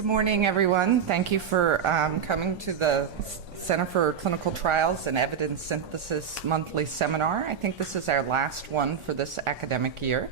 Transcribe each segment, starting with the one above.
Good morning, everyone. Thank you for coming to the Center for Clinical Trials and Evidence Synthesis monthly seminar. I think this is our last one for this academic year.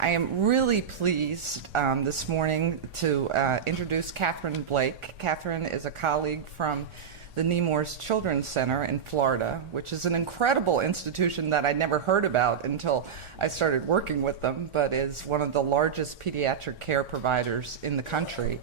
I am really pleased this morning to introduce Kathryn Blake. Kathryn is a colleague from the Nemours Children's Center in Florida, which is an incredible institution that I'd never heard about until I started working with them, but is one of the largest pediatric care providers in the country.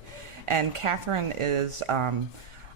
And Kathryn is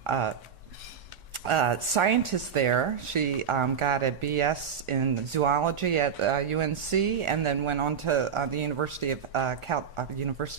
a scientist there. She got a BS in zoology at UNC and then went on to the University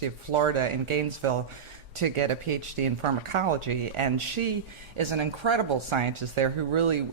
of Florida in Gainesville to get a PhD in pharmacology, and she is an incredible scientist there who really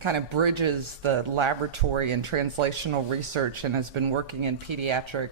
kind of bridges the laboratory and translational research and has been working in pediatric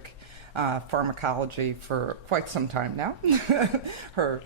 pharmacology for quite some time now. Her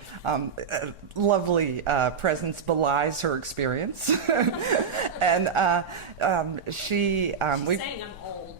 lovely presence belies her experience. And saying I'm old.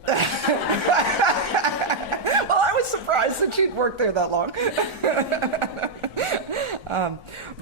Well, I was surprised that she'd worked there that long.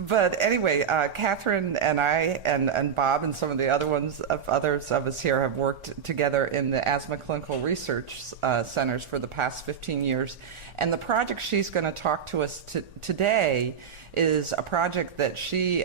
But anyway, Kathryn and I and Bob and some of the others of us here have worked together in the asthma clinical research centers for the past 15 years. And the project she's going to talk to us today is a project that she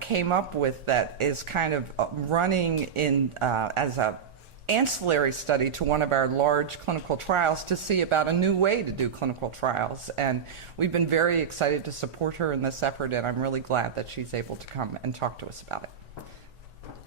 came up with that is kind of running in as a ancillary study to one of our large clinical trials to see about a new way to do clinical trials. And we've been very excited to support her in this effort, and I'm really glad that she's able to come and talk to us about it.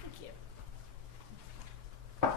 Thank you.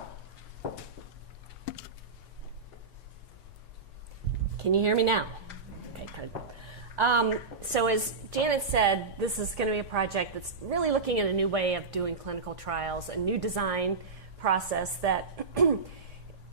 Can you hear me now? Okay, good. So as Janet said, this is going to be a project that's really looking at a new way of doing clinical trials, a new design process that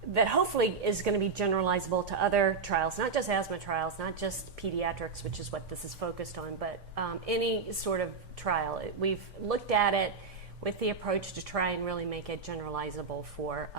that hopefully is going to be generalizable to other trials, not just asthma trials, not just pediatrics, which is what this is focused on, but any sort of trial. We've looked at it with the approach to try and really make it generalizable for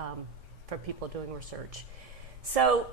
people doing research. So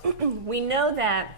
we know that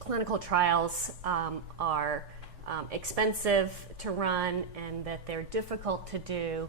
clinical trials are expensive to run and that they're difficult to do.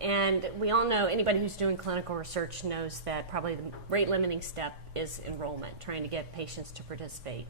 And we all know, anybody who's doing clinical research knows that probably the rate-limiting step is enrollment, trying to get patients to participate.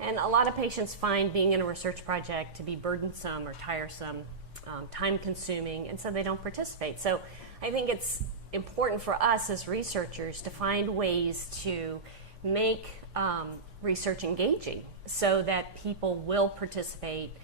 And a lot of patients find being in a research project to be burdensome or tiresome, time-consuming, and so they don't participate. So I think it's important for us as researchers to find ways to make research engaging so that people will participate,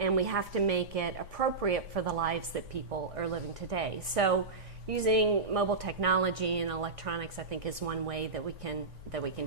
and we have to make it appropriate for the lives that people are living today. So using mobile technology and electronics, I think, is one way that we can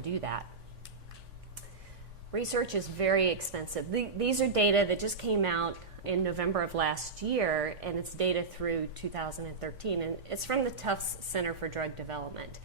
do that. Research is very expensive. These are data that just came out in November of last year, and it's data through 2013, and it's from the Tufts Center for Drug Development.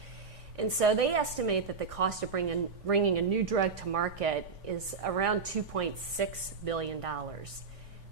And so they estimate that the cost of bringing a new drug to market is around $2.6 billion.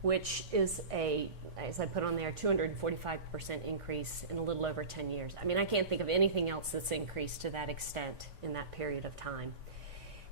Which is as I put on there, 245% increase in a little over 10 years. I mean, I can't think of anything else that's increased to that extent in that period of time.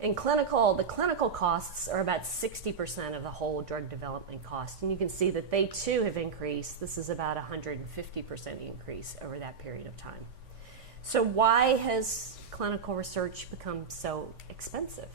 In the clinical costs are about 60% of the whole drug development cost. And you can see that they too have increased. This is about 150% increase over that period of time. So why has clinical research become so expensive?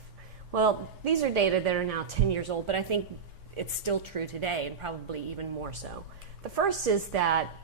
Well, these are data that are now 10 years old, but I think it's still true today, and probably even more so. The first is that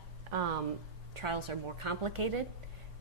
trials are more complicated,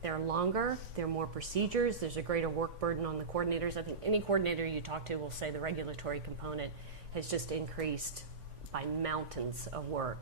they're longer, there are more procedures, there's a greater work burden on the coordinators. I think any coordinator you talk to will say the regulatory component has just increased by mountains of work.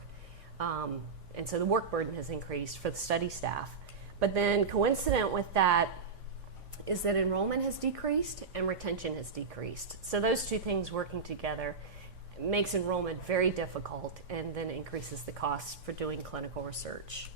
And so the work burden has increased for the study staff. But then coincident with that is that enrollment has decreased and retention has decreased. So those two things working together makes enrollment very difficult and then increases the cost for doing clinical research.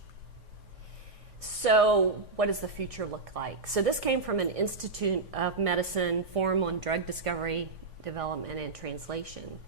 So what does the future look like? So this came from an Institute of Medicine Forum on Drug Discovery, Development, and Translation.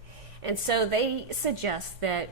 And so they suggest that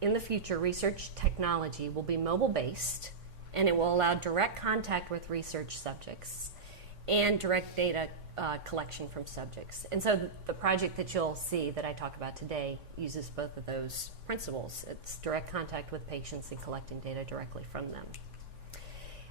in the future, research technology will be mobile-based, and it will allow direct contact with research subjects and direct data collection from subjects. And so the project that you'll see that I talk about today uses both of those principles. It's direct contact with patients and collecting data directly from them.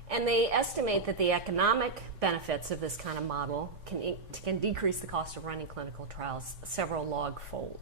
And they estimate that the economic benefits of this kind of model can decrease the cost of running clinical trials several log-fold.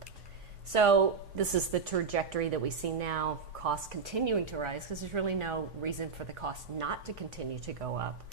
So this is the trajectory that we see now, costs continuing to rise, because there's really no reason for the cost not to continue to go up.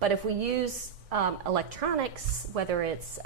But if we use electronics, whether it's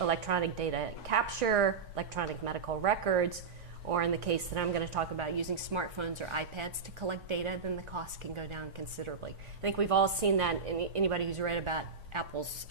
electronic data capture, electronic medical records, or in the case that I'm going to talk about, using smartphones or iPads to collect data, then the cost can go down considerably. I think we've all seen that, anybody who's read about Apple's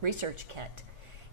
research kit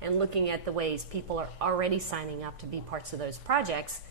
and looking at the ways people are already signing up to be parts of those projects,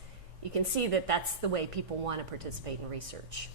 you can see that that's the way people want to participate in research.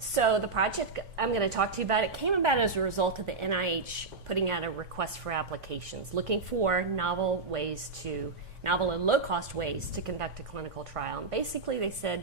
So the project I'm going to talk to you about, it came about as a result of the NIH putting out a request for applications, looking for novel and low-cost ways to conduct a clinical trial. And basically they said,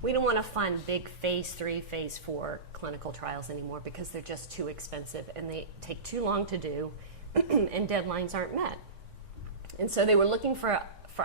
we don't want to fund big phase 3, phase 4 clinical trials anymore because they're just too expensive and they take too long to do and deadlines aren't met. And so they were looking for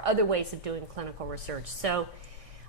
other ways of doing clinical research. So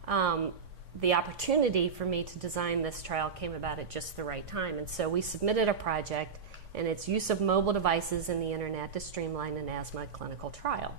the opportunity for me to design this trial came about at just the right time. And so we submitted a project, and it's use of mobile devices and the internet to streamline an asthma clinical trial.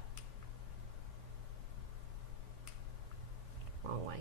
Wrong way.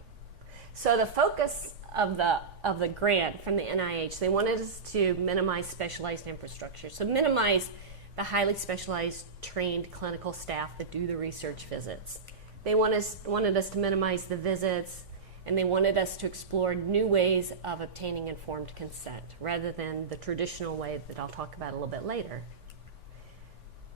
So the focus of the grant from the NIH, they wanted us to minimize specialized infrastructure. So minimize the highly specialized trained clinical staff that do the research visits. They wanted us to minimize the visits, and they wanted us to explore new ways of obtaining informed consent rather than the traditional way that I'll talk about a little bit later.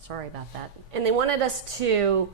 Sorry about that. And they wanted us to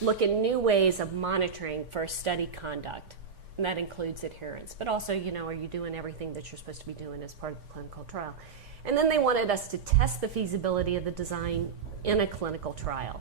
look at new ways of monitoring for study conduct. And that includes adherence, but also, are you doing everything that you're supposed to be doing as part of the clinical trial? And then they wanted us to test the feasibility of the design in a clinical trial.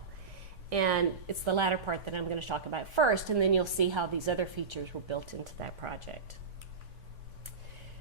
And it's the latter part that I'm going to talk about first, and then you'll see how these other features were built into that project.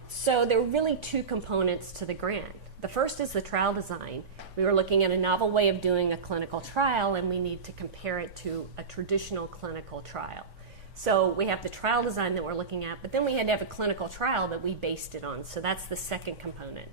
So there were really two components to the grant. The first is the trial design. We were looking at a novel way of doing a clinical trial, and we need to compare it to a traditional clinical trial. So we have the trial design that we're looking at, but then we had to have a clinical trial that we based it on. So that's the second component.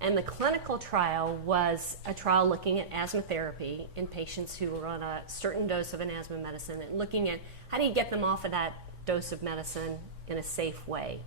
And the clinical trial was a trial looking at asthma therapy in patients who were on a certain dose of an asthma medicine and looking at how do you get them off of that dose of medicine in a safe way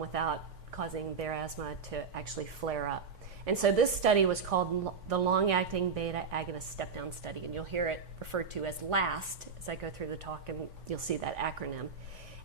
without causing their asthma to actually flare up. And so this study was called the Long-Acting Beta Agonist Step-Down Study, and you'll hear it referred to as LAST as I go through the talk, and you'll see that acronym.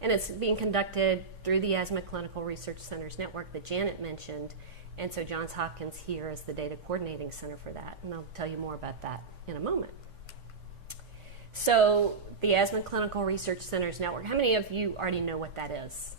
And it's being conducted through the Asthma Clinical Research Centers Network that Janet mentioned. And so Johns Hopkins here is the data coordinating center for that, and I'll tell you more about that in a moment. So the Asthma Clinical Research Centers Network, how many of you already know what that is?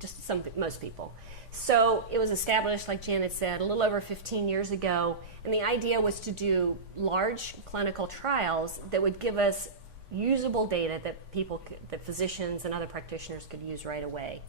Just most people. So it was established, like Janet said, a little over 15 years ago, and the idea was to do large clinical trials that would give us usable data that physicians and other practitioners could use right away.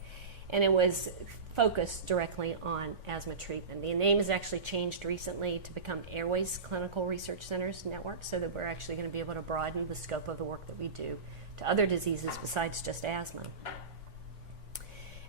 And it was focused directly on asthma treatment. The name has actually changed recently to become Airways Clinical Research Centers Network, so that we're actually going to be able to broaden the scope of the work that we do to other diseases besides just asthma.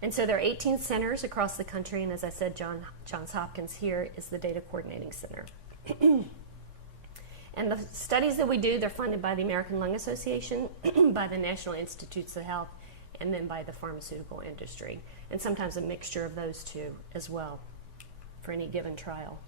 And so there are 18 centers across the country, and as I said, Johns Hopkins here is the data coordinating center. And the studies that we do, they're funded by the American Lung Association, by the National Institutes of Health, and then by the pharmaceutical industry, and sometimes a mixture of those two as well for any given trial.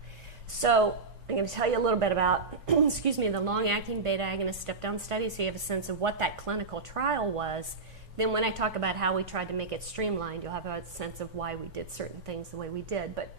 So I'm going to tell you a little bit about, the long-acting beta agonist step-down study, so you have a sense of what that clinical trial was. Then when I talk about how we tried to make it streamlined, you'll have a sense of why we did certain things the way we did. But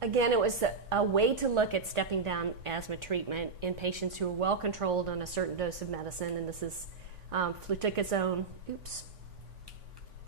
again, it was a way to look at stepping down asthma treatment in patients who were well controlled on a certain dose of medicine, and this is fluticasone. Oops.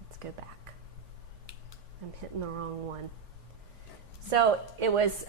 Let's go back. I'm hitting the wrong one. So it was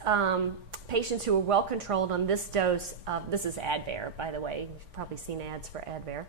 patients who were well controlled on this dose of, this is Advair, by the way. You've probably seen ads for Advair.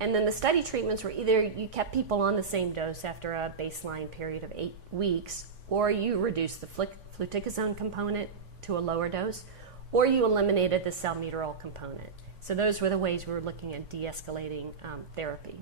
And then the study treatments were either you kept people on the same dose after a baseline period of 8 weeks, or you reduced the fluticasone component to a lower dose, or you eliminated the salmeterol component. So those were the ways we were looking at de-escalating therapy.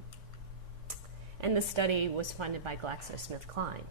And the study was funded by GlaxoSmithKline.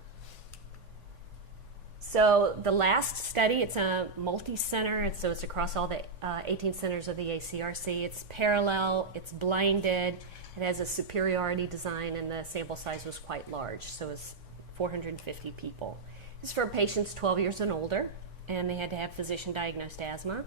So the last study, it's a multi-center, so it's across all the 18 centers of the ACRC. It's parallel, it's blinded, it has a superiority design, and the sample size was quite large, so it's 450 people. It's for patients 12 years and older, and they had to have physician-diagnosed asthma.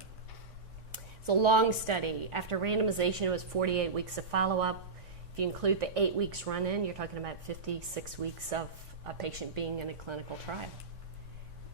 It's a long study. After randomization, it was 48 weeks of follow-up. If you include the 8 weeks run-in, you're talking about 56 weeks of a patient being in a clinical trial.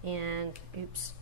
And, oops,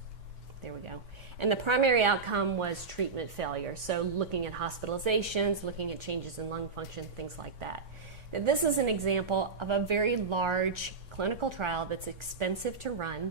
there we go. And the primary outcome was treatment failure, so looking at hospitalizations, looking at changes in lung function, things like that. Now, this is an example of a very large clinical trial that's expensive to run.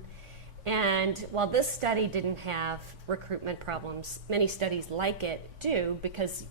And while this study didn't have recruitment problems, many studies like it do, because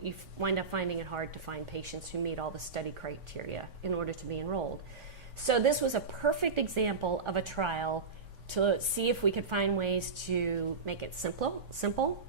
you wind up finding it hard to find patients who meet all the study criteria in order to be enrolled. So this was a perfect example of a trial to see if we could find ways to make it simple,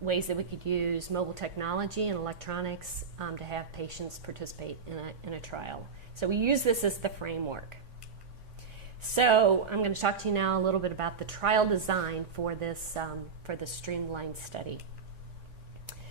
ways that we could use mobile technology and electronics to have patients participate in a trial. So we use this as the framework. So I'm going to talk to you now a little bit about the trial design for this for the streamlined study.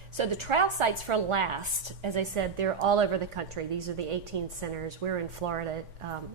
So the trial sites for LAST, as I said, they're all over the country. These are the 18 centers. We're in Florida,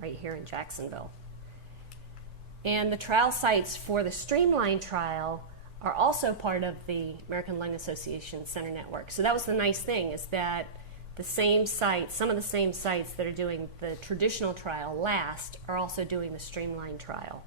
right here in Jacksonville. And the trial sites for the streamlined trial are also part of the American Lung Association Center Network. So that was the nice thing, is that the same sites, some of the same sites that are doing the traditional trial, LAST, are also doing the streamlined trial.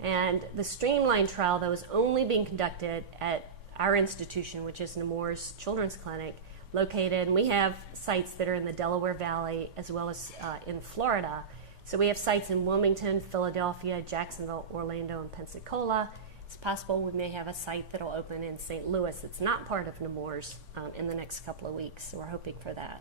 And the streamlined trial, though, is only being conducted at our institution, which is Nemours Children's Clinic, located, and we have sites that are in the Delaware Valley as well as in Florida. So we have sites in Wilmington, Philadelphia, Jacksonville, Orlando, and Pensacola. It's possible we may have a site that'll open in St. Louis. It's not part of Nemours in the next couple of weeks, so we're hoping for that.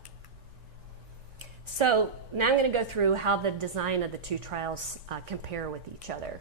So now I'm going to go through how the design of the two trials compare with each other.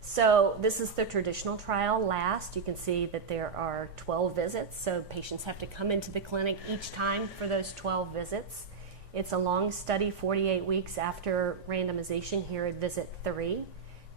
So this is the traditional trial, LAST. You can see that there are 12 visits, so patients have to come into the clinic each time for those 12 visits. It's a long study, 48 weeks after randomization here at visit 3.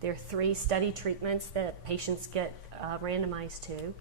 There are 3 study treatments that patients get randomized to.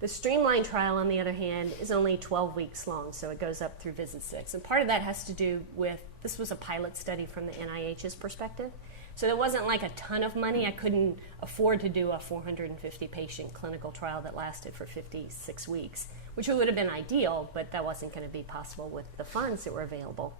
The streamlined trial, on the other hand, is only 12 weeks long, so it goes up through visit 6. And part of that has to do with, this was a pilot study from the NIH's perspective. So there wasn't like a ton of money. I couldn't afford to do a 450 patient clinical trial that lasted for 56 weeks, which would have been ideal, but that wasn't going to be possible with the funds that were available.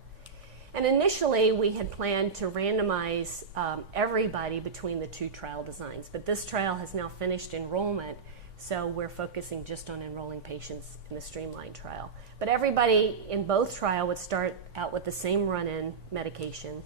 And initially, we had planned to randomize everybody between the two trial designs, but this trial has now finished enrollment, so we're focusing just on enrolling patients in the streamlined trial. But everybody in both trials would start out with the same run-in medication,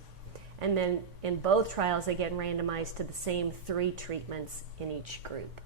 and then in both trials, they get randomized to the same 3 treatments in each group.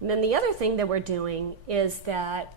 And then the other thing that we're doing is that,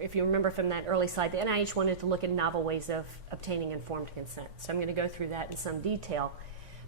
if you remember from that early slide, the NIH wanted to look at novel ways of obtaining informed consent. So I'm going to go through that in some detail.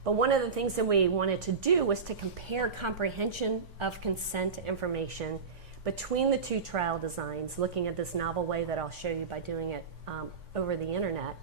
But one of the things that we wanted to do was to compare comprehension of consent information between the two trial designs, looking at this novel way that I'll show you by doing it over the internet.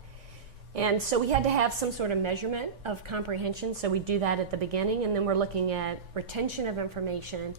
And so we had to have some sort of measurement of comprehension, so we do that at the beginning, and then we're looking at retention of information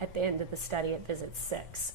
at the end of the study at visit 6.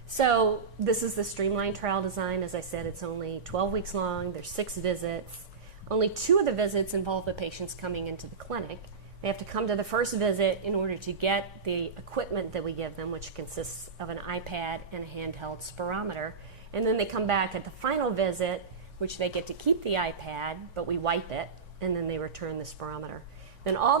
So this is the streamlined trial design. As I said, it's only 12 weeks long. There's 6 visits. Only 2 of the visits involve the patients coming into the clinic. They have to come to the first visit in order to get the equipment that we give them, which consists of an iPad and a handheld spirometer. And then they come back at the final visit, which they get to keep the iPad, but we wipe it, and then they return the spirometer. Then all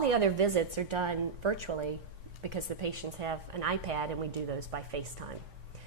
the other visits are done virtually because the patients have an iPad, and we do those by FaceTime.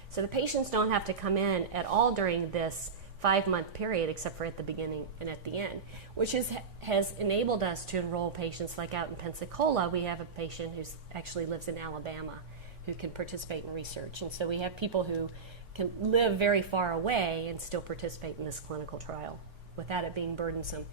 So the patients don't have to come in at all during this 5-month period, except for at the beginning and at the end, which has enabled us to enroll patients. Like out in Pensacola, we have a patient who actually lives in Alabama who can participate in research. And so we have people who can live very far away and still participate in this clinical trial. without it being burdensome.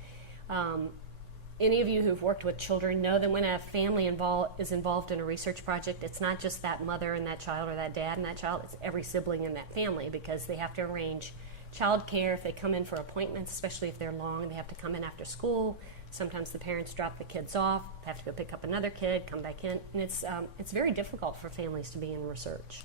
Any of you who've worked with children know that when a family is involved in a research project, it's not just that mother and that child or that dad and that child, it's every sibling in that family, because they have to arrange child care if they come in for appointments, especially if they're long, they have to come in after school. Sometimes the parents drop the kids off, they have to go pick up another kid, come back in, and it's very difficult for families to be in research.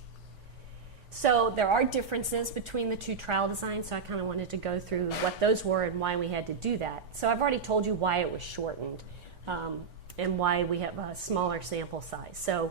So there are differences between the two trial designs, so I kind of wanted to go through what those were and why we had to do that. So I've already told you why it was shortened and why we have a smaller sample size. So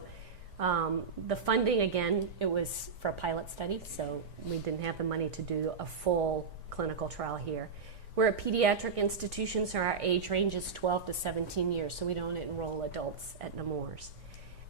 the funding, again, it was for a pilot study, so we didn't have the money to do a full clinical trial here. We're a pediatric institution, so our age range is 12 to 17 years, so we don't enroll adults at Nemours.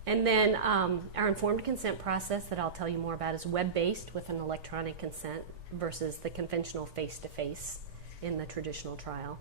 And then our informed consent process that I'll tell you more about is web-based with an electronic consent versus the conventional face-to-face in the traditional trial.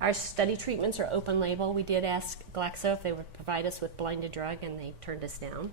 Our study treatments are open label. We did ask Glaxo if they would provide us with blinded drug, and they turned us down.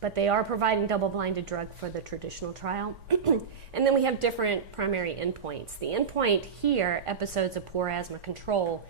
But they are providing double-blinded drug for the traditional trial. And then we have different primary endpoints. The endpoint here, episodes of poor asthma control,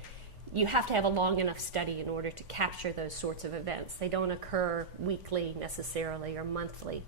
you have to have a long enough study in order to capture those sorts of events. They don't occur weekly necessarily or monthly.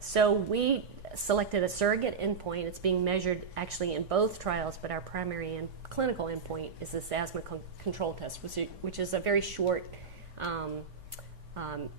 So we selected a surrogate endpoint. It's being measured actually in both trials, but our primary and clinical endpoint is this asthma control test, which is a very short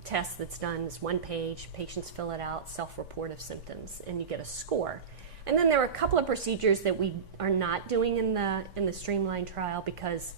test that's done. It's 1 page. Patients fill it out, self-report of symptoms, and you get a score. And then there are a couple of procedures that we are not doing in the streamlined trial because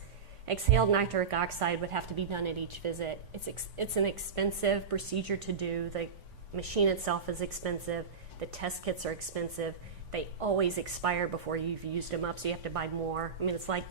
exhaled nitric oxide would have to be done at each visit. It's an expensive procedure to do. The machine itself is expensive. The test kits are expensive. They always expire before you've used them up, so you have to buy more. I mean, it's like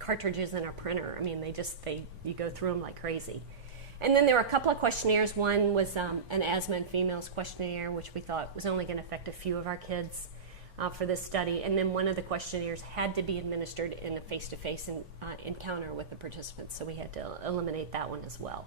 cartridges in a printer. I mean, you go through them like crazy. And then there were a couple of questionnaires. One was an asthma in females questionnaire, which we thought was only going to affect a few of our kids for this study. And then one of the questionnaires had to be administered in a face-to-face encounter with the participants, so we had to eliminate that one as well.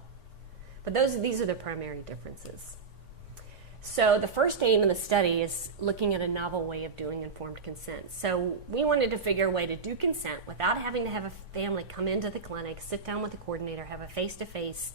But these are the primary differences. So the first aim of the study is looking at a novel way of doing informed consent. So we wanted to figure a way to do consent without having to have a family come into the clinic, sit down with the coordinator, have a face-to-face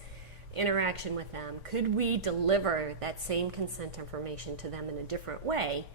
interaction with them. Could we deliver that same consent information to them in a different way?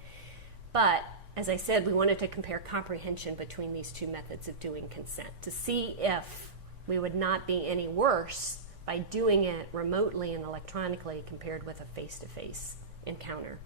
But as I said, we wanted to compare comprehension between these two methods of doing consent to see if we would not be any worse by doing it remotely and electronically compared with a face-to-face encounter.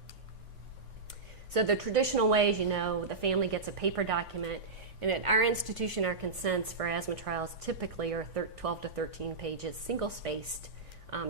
So the traditional way, as you know, the family gets a paper document, and at our institution, our consents for asthma trials typically are 12 to 13 pages, single-spaced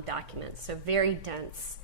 documents, so very dense.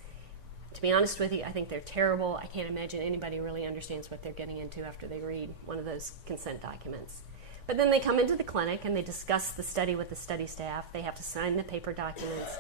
To be honest with you, I think they're terrible. I can't imagine anybody really understands what they're getting into after they read one of those consent documents. But then they come into the clinic and they discuss the study with the study staff. They have to sign the paper documents.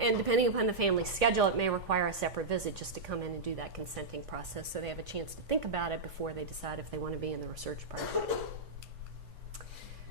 And depending upon the family's schedule, it may require a separate visit just to come in and do that consenting process so they have a chance to think about it before they decide if they want to be in the research project.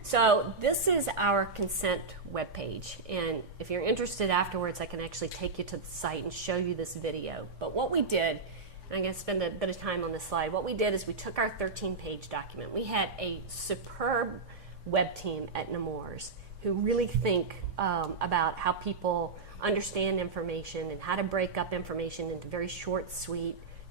So this is our consent webpage, and if you're interested afterwards, I can actually take you to the site and show you this video. But what we did, and I'm going to spend a bit of time on this slide, what we did is we took our 13-page document. We had a superb web team at Nemours who really think about how people understand information and how to break up information into very short, sweet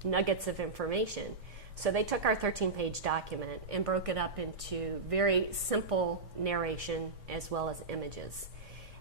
nuggets of information. So they took our 13-page document and broke it up into very simple narration as well as images.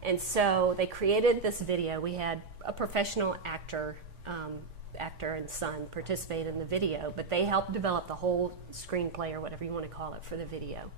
And so they created this video. We had a professional actor and son participate in the video, but they helped develop the whole screenplay or whatever you want to call it for the video.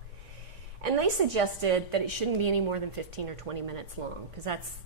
And they suggested that it shouldn't be any more than 15 or 20 minutes long, because that's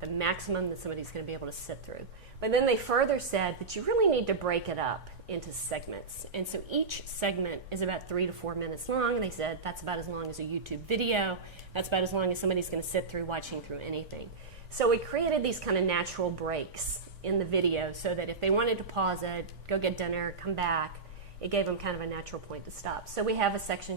the maximum that somebody's going to be able to sit through. But then they further said that you really need to break it up into segments. And so each segment is about 3 to 4 minutes long. And they said that's about as long as a YouTube video. That's about as long as somebody's going to sit through watching through anything. So we created these kind of natural breaks in the video so that if they wanted to pause it, go get dinner, come back, it gave them kind of a natural point to stop. So we have a section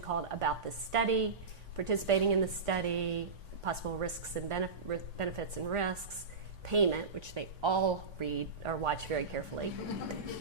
called About the Study, Participating in the Study, Possible Risks and Benefits and Risks, Payment, which they all read or watch very carefully,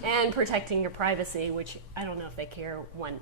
and Protecting Your Privacy, which I don't know if they care one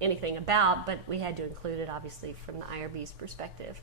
anything about, but we had to include it obviously from the IRB's perspective.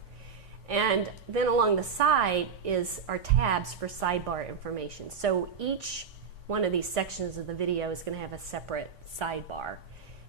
And then along the side is our tabs for sidebar information. So each one of these sections of the video is going to have a separate sidebar.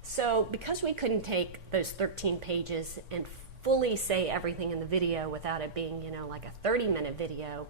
So because we couldn't take those 13 pages and fully say everything in the video without it being, like a 30-minute video,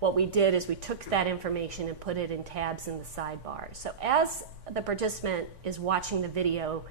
what we did is we took that information and put it in tabs in the sidebar. So as the participant is watching the video,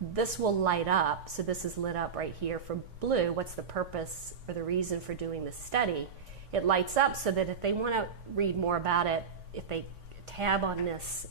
this will light up. So this is lit up right here for blue. What's the purpose or the reason for doing this study? It lights up so that if they want to read more about it, if they tab on this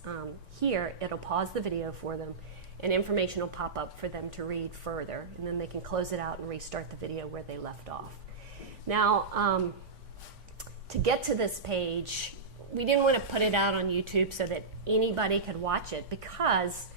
here, it'll pause the video for them and information will pop up for them to read further, and then they can close it out and restart the video where they left off. Now, to get to this page, we didn't want to put it out on YouTube so that anybody could watch it because,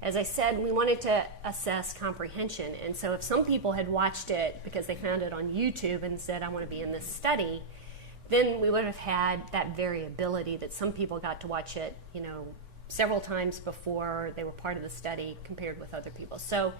as I said, we wanted to assess comprehension. And so if some people had watched it because they found it on YouTube and said, I want to be in this study, then we would have had that variability that some people got to watch it, several times before they were part of the study compared with other people. So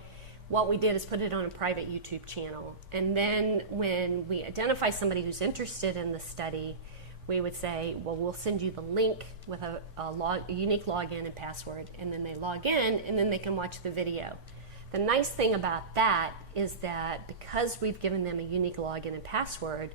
what we did is put it on a private YouTube channel. And then when we identify somebody who's interested in the study, we would say, well, we'll send you the link with a unique login and password. And then they log in, and then they can watch the video. The nice thing about that is that because we've given them a unique login and password,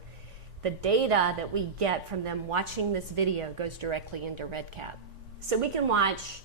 the data that we get from them watching this video goes directly into REDCap. So we can watch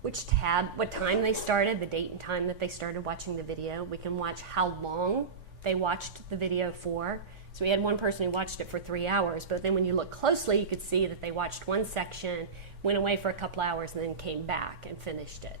which tab, what time they started, the date and time that they started watching the video. We can watch how long they watched the video for. So we had one person who watched it for 3 hours, but then when you look closely, you could see that they watched one section, went away for a couple hours, and then came back and finished it.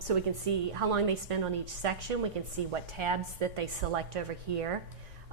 So we can see how long they spend on each section. We can see what tabs that they select over here.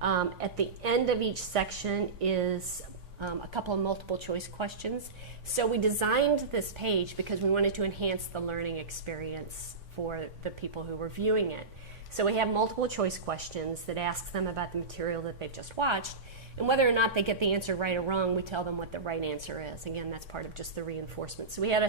At the end of each section is a couple of multiple choice questions. So we designed this page because we wanted to enhance the learning experience for the people who were viewing it. So we have multiple choice questions that ask them about the material that they've just watched, and whether or not they get the answer right or wrong, we tell them what the right answer is. Again, that's part of just the reinforcement. So we had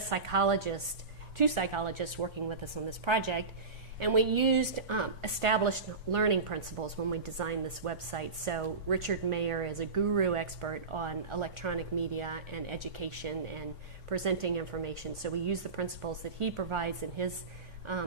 two psychologists working with us on this project, and we used established learning principles when we designed this website. So Richard Mayer is a guru expert on electronic media and education and presenting information. So we use the principles that he provides in his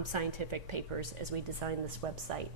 scientific papers as we design this website.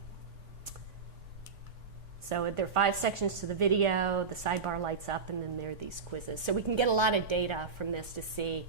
So there are 5 sections to the video, the sidebar lights up, and then there are these quizzes. So we can get a lot of data from this to see,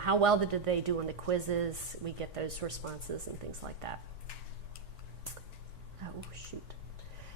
how well did they do on the quizzes. We get those responses and things like that. Oh, shoot.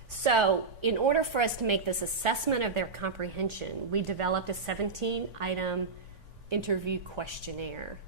So in order for us to make this assessment of their comprehension, we developed a 17-item interview questionnaire.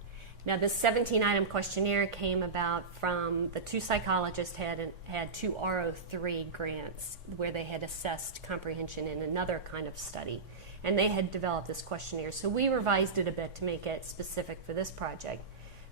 Now, this 17-item questionnaire came about from the 2 psychologists had 2 RO3 grants where they had assessed comprehension in another kind of study, and they had developed this questionnaire. So we revised it a bit to make it specific for this project.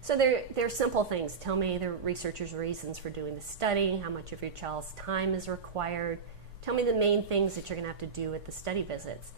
So they're simple things. Tell me the researchers' reasons for doing the study, how much of your child's time is required. Tell me the main things that you're going to have to do at the study visits.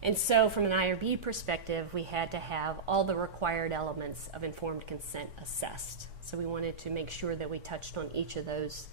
And so from an IRB perspective, we had to have all the required elements of informed consent assessed. So we wanted to make sure that we touched on each of those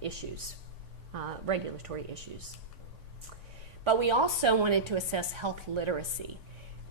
issues, regulatory issues. But we also wanted to assess health literacy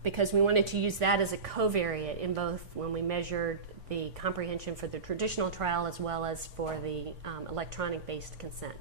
because we wanted to use that as a covariate in both when we measured the comprehension for the traditional trial as well as for the electronic-based consent.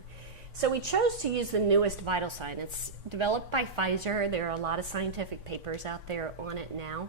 So we chose to use the newest vital sign. It's developed by Pfizer. There are a lot of scientific papers out there on it now.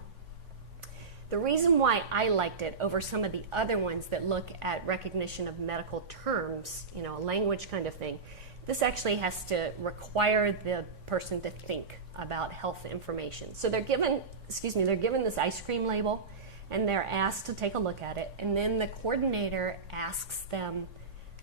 The reason why I liked it over some of the other ones that look at recognition of medical terms, a language kind of thing, this actually has to require the person to think about health information. So they're given this ice cream label, and they're asked to take a look at it, and then the coordinator asks them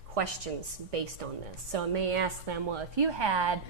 questions based on this. So it may ask them, well, if you had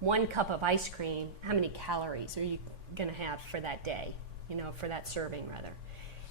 1 cup of ice cream, how many calories are you going to have for that day, for that serving rather?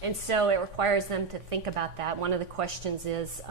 And so it requires them to think about that. One of the questions is,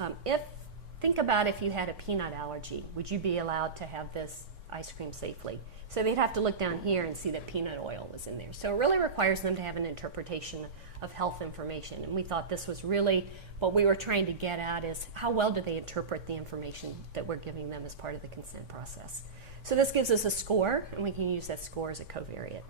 think about if you had a peanut allergy, would you be allowed to have this ice cream safely. So they'd have to look down here and see that peanut oil was in there. So it really requires them to have an interpretation of health information. And we thought this was really what we were trying to get at, is how well do they interpret the information that we're giving them as part of the consent process. So this gives us a score, and we can use that score as a covariate.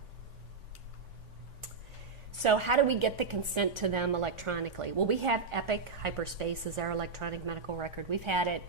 So how do we get the consent to them electronically? Well, we have Epic Hyperspace as our electronic medical record. We've had it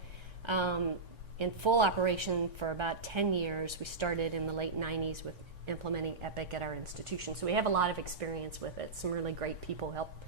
in full operation for about 10 years. We started in the late 90s with implementing Epic at our institution. So we have a lot of experience with it. Some really great people helped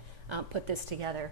put this together.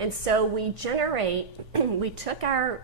And so we took our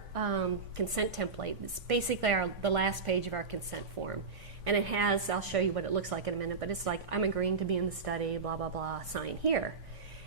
consent template. It's basically the last page of our consent form. And it has, I'll show you what it looks like in a minute, but it's like, I'm agreeing to be in the study, blah, blah, blah, sign here.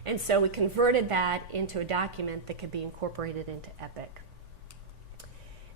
And so we converted that into a document that could be incorporated into Epic.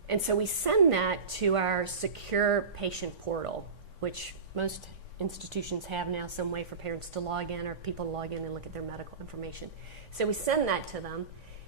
And so we send that to our secure patient portal, which most institutions have now, some way for parents to log in or people to log in and look at their medical information. So we send that to them.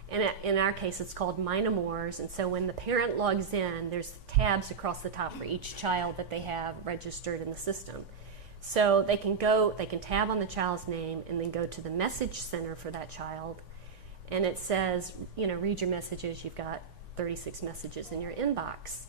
And in our case, it's called MyNamors. And so when the parent logs in, there's tabs across the top for each child that they have registered in the system. So they can tab on the child's name and then go to the message center for that child. And it says, read your messages. You've got 36 messages in your inbox.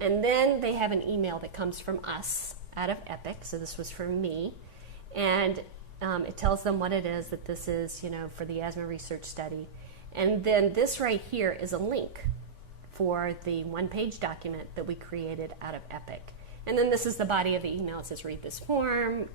And then they have an email that comes from us out of Epic. So this was from me. And it tells them what it is, that this is, for the asthma research study. And then this right here is a link for the one-page document that we created out of Epic. And then this is the body of the email. It says, read this form,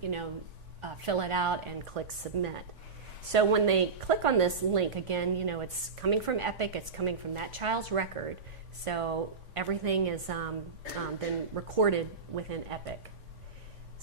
fill it out, and click submit. So when they click on this link, again, it's coming from Epic. It's coming from that child's record. So everything is been recorded within Epic.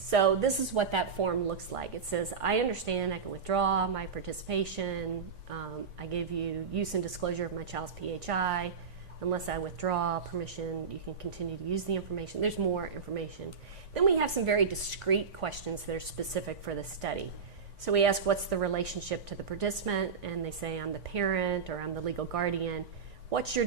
So this is what that form looks like. It says, I understand I can withdraw my participation. I give you use and disclosure of my child's PHI. Unless I withdraw permission, you can continue to use the information. There's more information. Then we have some very discrete questions that are specific for the study. So we ask, what's the relationship to the participant? And they say, I'm the parent or I'm the legal guardian. What's your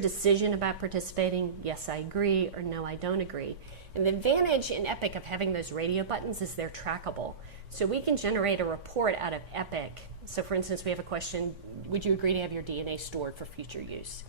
decision about participating? Yes, I agree, or no, I don't agree. And the advantage in Epic of having those radio buttons is they're trackable. So we can generate a report out of Epic. So for instance, we have a question, would you agree to have your DNA stored for future use?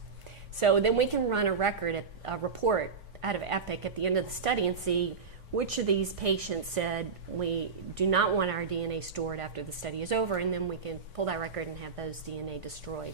So then we can run a report out of Epic at the end of the study and see which of these patients said we do not want our DNA stored after the study is over, and then we can pull that record and have those DNA destroyed.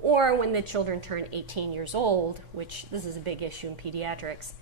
Or when the children turn 18 years old, which this is a big issue in pediatrics,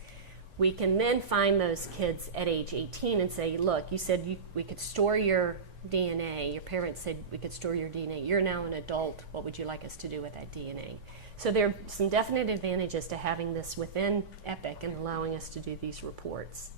we can then find those kids at age 18 and say, look, you said we could store your DNA. Your parents said we could store your DNA. You're now an adult. What would you like us to do with that DNA? So there are some definite advantages to having this within Epic and allowing us to do these reports.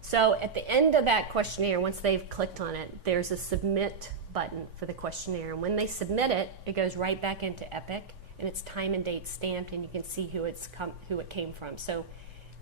So at the end of that questionnaire, once they've clicked on it, there's a submit button for the questionnaire. And when they submit it, it goes right back into Epic, and it's time and date stamped, and you can see who it came from. So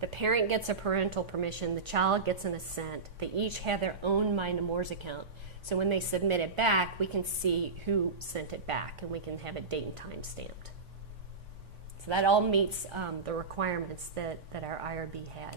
the parent gets a parental permission, the child gets an assent. They each have their own MyNamors account. So when they submit it back, we can see who sent it back, and we can have it date and time stamped. So that all meets the requirements that our IRB had.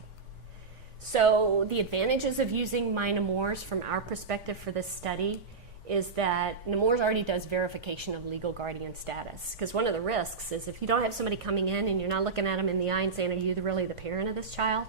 So the advantages of using MyNamors from our perspective for this study is that Namors already does verification of legal guardian status. Because one of the risks is if you don't have somebody coming in and you're not looking at them in the eye and saying, are you really the parent of this child?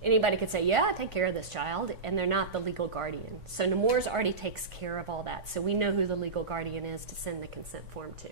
Anybody could say, yeah, I take care of this child, and they're not the legal guardian. So Namors already takes care of all that. So we know who the legal guardian is to send the consent form to.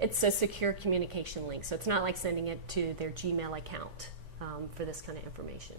It's a secure communication link, so it's not like sending it to their Gmail account for this kind of information.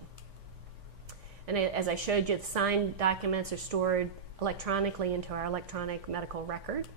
And as I showed you, the signed documents are stored electronically into our electronic medical record.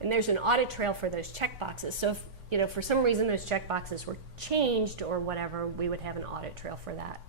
And there's an audit trail for those checkboxes. So if, for some reason those checkboxes were changed or whatever, we would have an audit trail for that.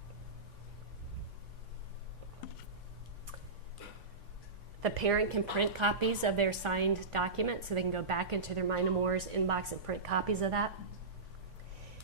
The parent can print copies of their signed document, so they can go back into their MyNamors inbox and print copies of that.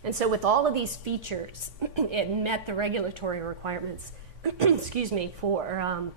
And so with all of these features, it met the regulatory requirements excuse me, for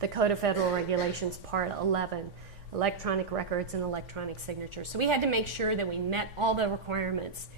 the Code of Federal Regulations, Part 11, electronic records and electronic signatures. So we had to make sure that we met all the requirements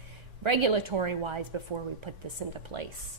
regulatory-wise before we put this into place.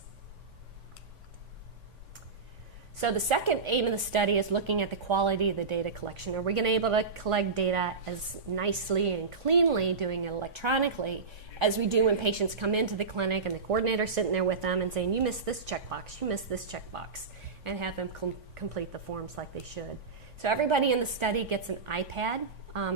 So the second aim of the study is looking at the quality of the data collection. Are we going to be able to collect data as nicely and cleanly, doing it electronically, as we do when patients come into the clinic and the coordinator's sitting there with them and saying, you missed this checkbox, you missed this checkbox, and have them complete the forms like they should. So everybody in the study gets an iPad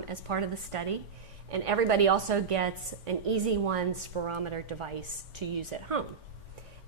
as part of the study, and everybody also gets an Easy One spirometer device to use at home.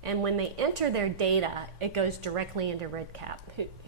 And when they enter their data, it goes directly into REDCap.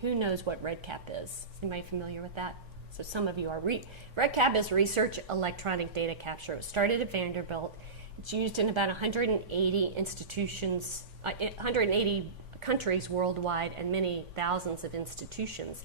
Who knows what REDCap is? Is anybody familiar with that? So some of you are. REDCap is Research Electronic Data Capture. It started at Vanderbilt. It's used in about 180 institutions, 180 countries worldwide, and many thousands of institutions.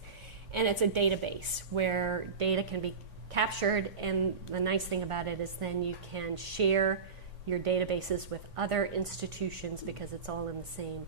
And it's a database where data can be captured, and the nice thing about it is then you can share your databases with other institutions because it's all in the same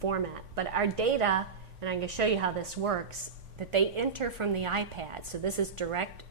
format. But our data, and I'm going to show you how this works, that they enter from the iPad. So this is direct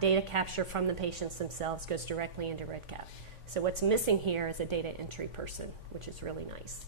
data capture from the patients themselves, goes directly into REDCap. So what's missing here is a data entry person, which is really nice.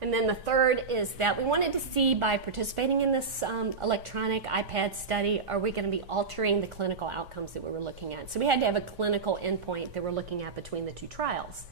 And then the third is that we wanted to see, by participating in this electronic iPad study, are we going to be altering the clinical outcomes that we were looking at? So we had to have a clinical endpoint that we're looking at between the two trials.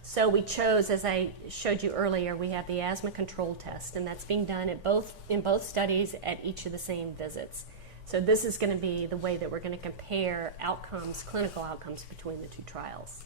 So we chose, as I showed you earlier, we have the asthma control test, and that's being done in both studies at each of the same visits. So this is going to be the way that we're going to compare outcomes, clinical outcomes, between the two trials.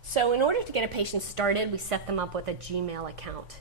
So in order to get a patient started, we set them up with a Gmail account.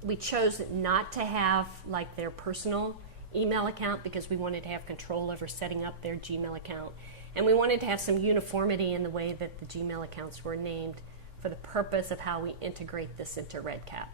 We chose not to have like their personal email account because we wanted to have control over setting up their Gmail account. And we wanted to have some uniformity in the way that the Gmail accounts were named for the purpose of how we integrate this into REDCap.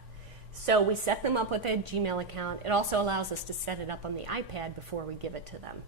So we set them up with a Gmail account. It also allows us to set it up on the iPad before we give it to them.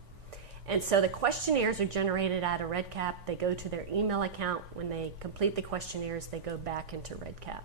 And so the questionnaires are generated out of REDCap. They go to their email account. When they complete the questionnaires, they go back into REDCap.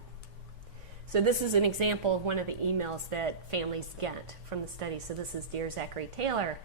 So this is an example of one of the emails that families get from the study. So this is, Dear Zachary Taylor,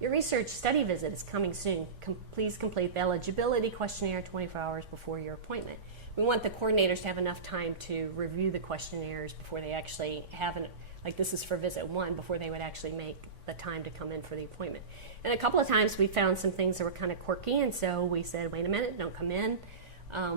your research study visit is coming soon. Please complete the eligibility questionnaire 24 hours before your appointment. We want the coordinators to have enough time to review the questionnaires before they actually have like this is for visit 1, before they would actually make the time to come in for the appointment. And a couple of times we found some things that were kind of quirky, and so we said, wait a minute, don't come in.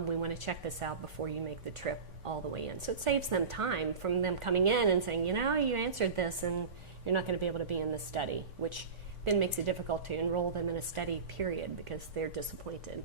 We want to check this out before you make the trip all the way in. So it saves them time from them coming in and saying, you know, you answered this and you're not going to be able to be in this study, which then makes it difficult to enroll them in a study period because they're disappointed.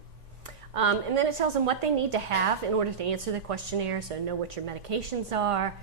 And then it tells them what they need to have in order to answer the questionnaire, so know what your medications are,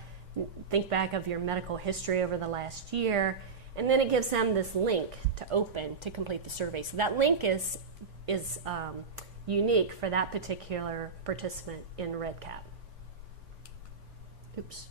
think back of your medical history over the last year, and then it gives them this link to open to complete the survey. So that link is unique for that particular participant in REDCap. Oops.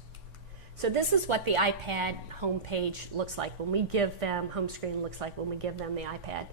So this is what the iPad homepage looks like when we give them, home screen looks like when we give them the iPad.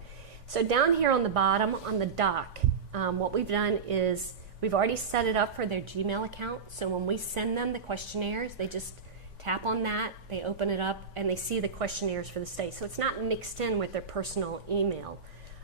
So down here on the bottom, on the dock, what we've done is we've already set it up for their Gmail account. So when we send them the questionnaires, they just tap on that, they open it up, and they see the questionnaires for the study. So it's not mixed in with their personal email.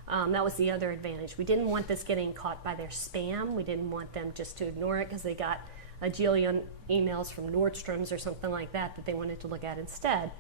That was the other advantage. We didn't want this getting caught by their spam. We didn't want them just to ignore it because they got a jillion emails from Nordstrom's or something like that that they wanted to look at instead.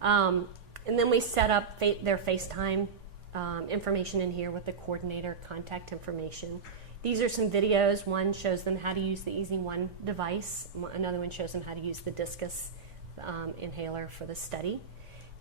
And then we set up their FaceTime information in here with the coordinator contact information. These are some videos. One shows them how to use the Easy One device. Another one shows them how to use the discus inhaler for the study.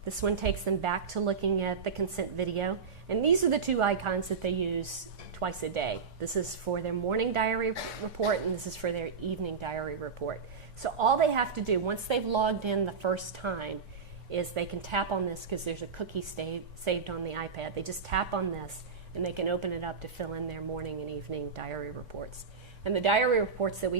This one takes them back to looking at the consent video. And these are the two icons that they use twice a day. This is for their morning diary report, and this is for their evening diary report. So all they have to do, once they've logged in the first time, is they can tap on this because there's a cookie saved on the iPad. They just tap on this, and they can open it up to fill in their morning and evening diary reports. And the diary reports that we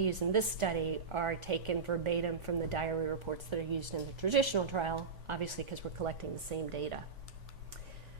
use in this study are taken verbatim from the diary reports that are used in the traditional trial, obviously because we're collecting the same data.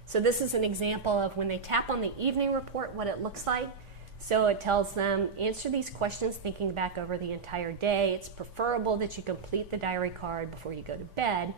So this is an example of when they tap on the evening report, what it looks like. So it tells them, answer these questions thinking back over the entire day. It's preferable that you complete the diary card before you go to bed.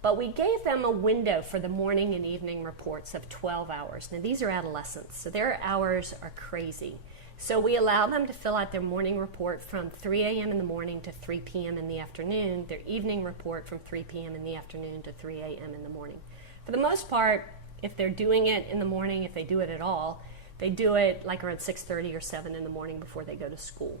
But we gave them a window for the morning and evening reports of 12 hours. Now, these are adolescents, so their hours are crazy. So we allow them to fill out their morning report from 3 a.m. in the morning to 3 p.m. in the afternoon, their evening report from 3 p.m. in the afternoon to 3 a.m. in the morning. For the most part, if they're doing it in the morning, if they do it at all, they do it like around 6:30 or 7 in the morning before they go to school.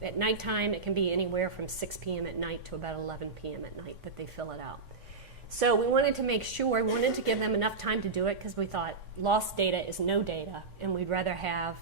At nighttime, it can be anywhere from 6 p.m. at night to about 11 p.m. at night that they fill it out. So we wanted to make sure, we wanted to give them enough time to do it because we thought lost data is no data, and we'd rather have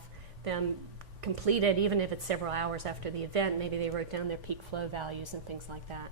them completed even if it's several hours after the event. Maybe they wrote down their peak flow values and things like that.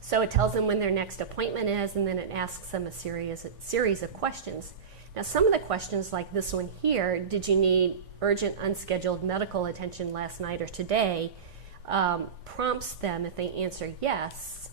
So it tells them when their next appointment is, and then it asks them a series of questions. Now, some of the questions, like this one here, did you need urgent unscheduled medical attention last night or today, prompts them, if they answer yes,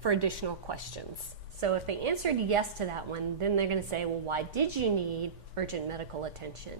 for additional questions. So if they answered yes to that one, then they're going to say, well, why did you need urgent medical attention?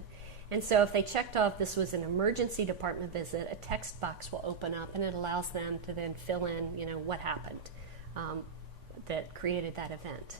And so if they checked off this was an emergency department visit, a text box will open up, and it allows them to then fill in, what happened that created that event.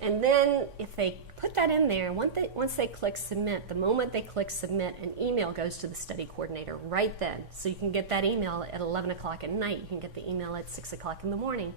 And then if they put that in there, once they click submit, the moment they click submit, an email goes to the study coordinator right then. So you can get that email at 11 o'clock at night. You can get the email at 6 o'clock in the morning.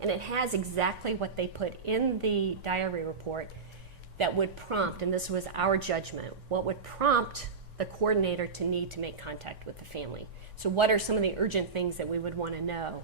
And it has exactly what they put in the diary report that would prompt, and this was our judgment, what would prompt the coordinator to need to make contact with the family. So what are some of the urgent things that we would want to know?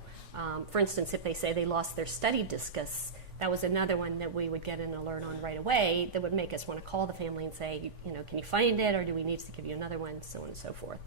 For instance, if they say they lost their study discus, that was another one that we would get an alert on right away that would make us want to call the family and say, can you find it, or do we need to give you another one, so on and so forth.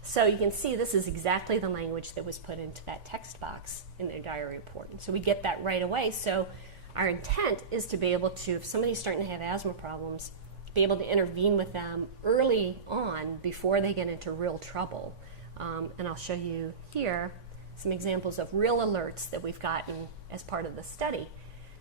So you can see this is exactly the language that was put into that text box in their diary report. And so we get that right away. So our intent is to be able to, if somebody's starting to have asthma problems, be able to intervene with them early on before they get into real trouble. And I'll show you here some examples of real alerts that we've gotten as part of the study.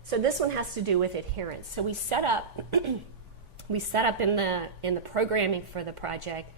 So this one has to do with adherence. So we set up in the programming for the project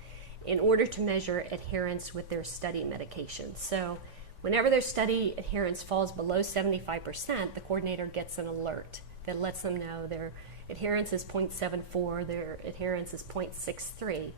in order to measure adherence with their study medication. So whenever their study adherence falls below 75%, the coordinator gets an alert that lets them know their adherence is 0.74, their adherence is 0.63.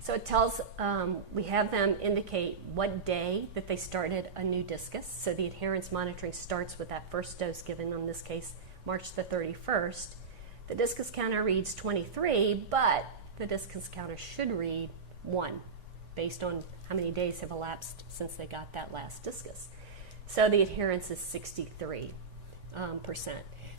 So it tells, we have them indicate what day that they started a new discus. So the adherence monitoring starts with that first dose given, in this case, March the 31st. The discus counter reads 23, but the discus counter should read 1 based on how many days have elapsed since they got that last discus. So the adherence is 63%.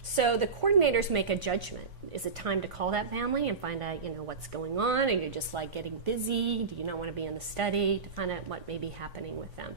So the coordinators make a judgment. Is it time to call that family and find out, what's going on? Are you just like getting busy? Do you not want to be in the study? To find out what may be happening with them.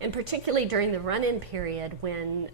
And particularly during the run-in period when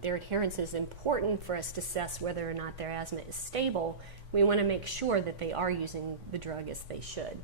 their adherence is important for us to assess whether or not their asthma is stable, we want to make sure that they are using the drug as they should.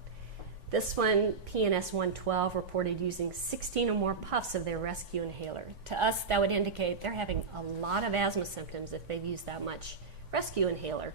This one, PNS 112, reported using 16 or more puffs of their rescue inhaler. To us, that would indicate they're having a lot of asthma symptoms if they've used that much rescue inhaler.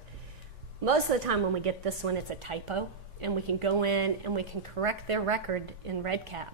Most of the time when we get this one, it's a typo, and we can go in and we can correct their record in REDCap.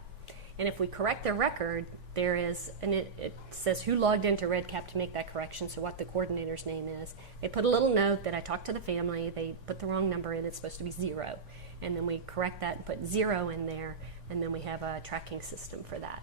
And if we correct their record, there is, and it says who logged into REDCap to make that correction, so what the coordinator's name is. They put a little note that I talked to the family, they put the wrong number in, it's supposed to be 0. And then we correct that and put 0 in there, and then we have a tracking system for that.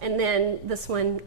And then this one,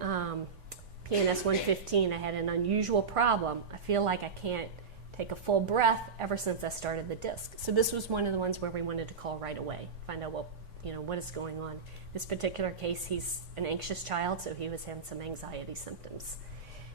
PNS 115, I had an unusual problem. I feel like I can't take a full breath ever since I started the disc. So this was one of the ones where we wanted to call right away, find out what is going on. This particular case, he's an anxious child, so he was having some anxiety symptoms.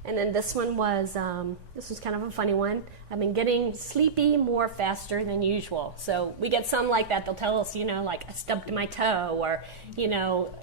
And then this one was kind of a funny one. I've been getting sleepy more faster than usual. So we get some like that. They'll tell us, like I stubbed my toe or,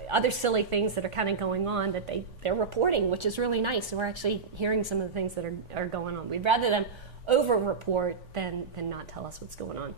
other silly things that are kind of going on that they're reporting, which is really nice. So we're actually hearing some of the things that are going on. We'd rather them over-report than not tell us what's going on.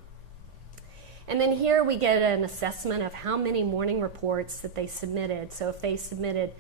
And then here we get an assessment of how many morning reports that they submitted. So if they submitted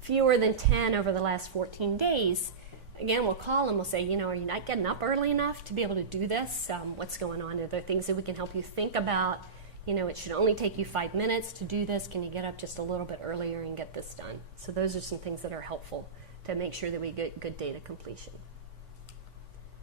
fewer than 10 over the last 14 days, again, we'll call them, we'll say, are you not getting up early enough to be able to do this? What's going on? Are there things that we can help you think about? It should only take you 5 minutes to do this. Can you get up just a little bit earlier and get this done? So those are some things that are helpful to make sure that we get good data completion.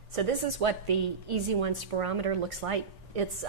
So this is what the Easy One spirometer looks like. It's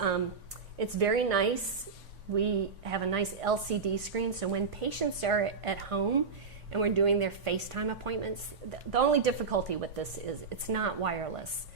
very nice. We have a nice LCD screen, so when patients are at home and we're doing their FaceTime appointments, the only difficulty with this is it's not wireless.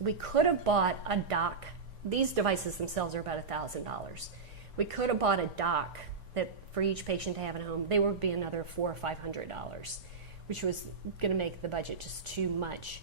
We could have bought a dock. These devices themselves are about $1,000. We could have bought a dock that for each patient to have at home. They would be another $400 or $500, which was going to make the budget just too much.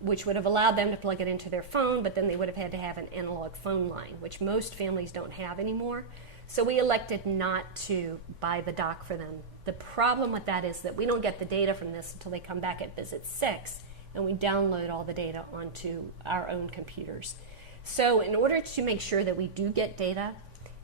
Which would have allowed them to plug it into their phone, but then they would have had to have an analog phone line, which most families don't have anymore. So we elected not to buy the dock for them. The problem with that is that we don't get the data from this until they come back at visit 6, and we download all the data onto our own computers. So in order to make sure that we do get data,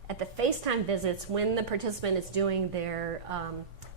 at the FaceTime visits, when the participant is doing their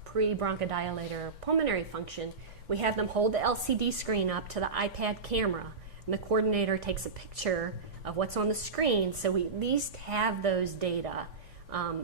pre-bronchodilator pulmonary function, we have them hold the LCD screen up to the iPad camera, and the coordinator takes a picture of what's on the screen, so we at least have those data.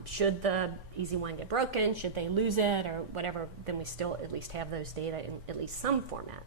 Should the Easy One get broken, should they lose it, or whatever, then we still at least have those data in at least some format.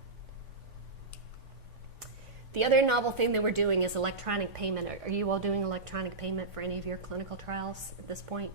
The other novel thing that we're doing is electronic payment. Are you all doing electronic payment for any of your clinical trials at this point?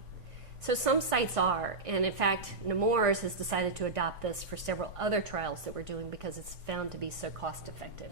So some sites are, and in fact, Nemours has decided to adopt this for several other trials that we're doing because it's found to be so cost effective.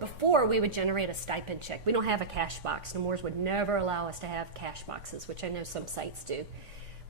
Before, we would generate a stipend check. We don't have a cash box. Nemours would never allow us to have cash boxes, which I know some sites do.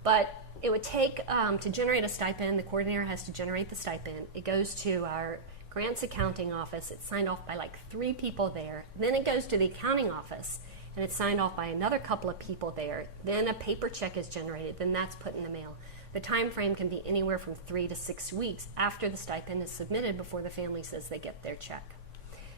But it would take, to generate a stipend, the coordinator has to generate the stipend. It goes to our grants accounting office. It's signed off by like 3 people there. Then it goes to the accounting office, and it's signed off by another couple of people there. Then a paper check is generated. Then that's put in the mail. The time frame can be anywhere from 3 to 6 weeks after the stipend is submitted before the family says they get their check.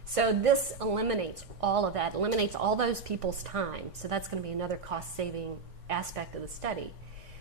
So this eliminates all of that, eliminates all those people's time. So that's going to be another cost-saving aspect of the study.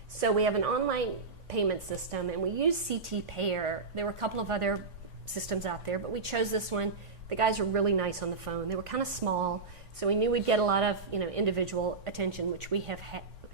So we have an online payment system, and we use CT Payer. There were a couple of other systems out there, but we chose this one. The guys were really nice on the phone. They were kind of small, so we knew we'd get a lot of individual attention, which we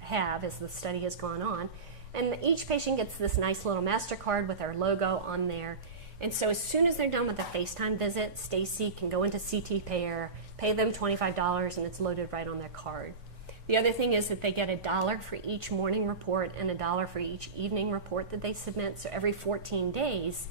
have as the study has gone on. And each patient gets this nice little MasterCard with our logo on there. And so as soon as they're done with the FaceTime visit, Stacy can go into CT Payer, pay them $25, and it's loaded right on their card. The other thing is that they get $1 for each morning report and $1 for each evening report that they submit. So every 14 days,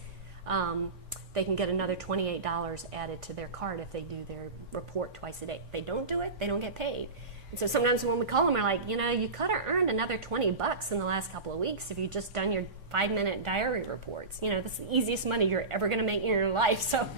they can get another $28 added to their card if they do their report twice a day. If they don't do it, they don't get paid. And so sometimes when we call them, we're like, you could have earned another $20 in the last couple of weeks if you just done your 5-minute diary reports. That's the easiest money you're ever going to make in your life. So,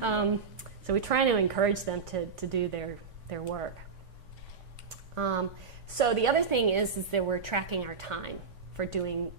so we try to encourage them to do their work. So the other thing is that we're tracking our time for doing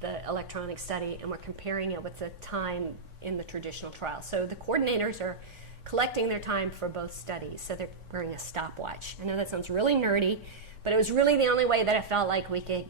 the electronic study, and we're comparing it with the time in the traditional trial. So the coordinators are collecting their time for both studies, so they're wearing a stopwatch. I know that sounds really nerdy, but it was really the only way that I felt like we could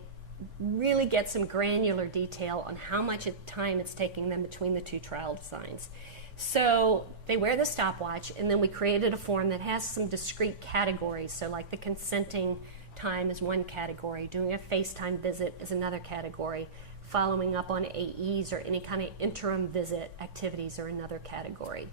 really get some granular detail on how much time it's taking them between the 2 trial designs. So they wear the stopwatch, and then we created a form that has some discrete categories. So like the consenting time is one category, doing a FaceTime visit is another category, following up on AEs or any kind of interim visit activities are another category.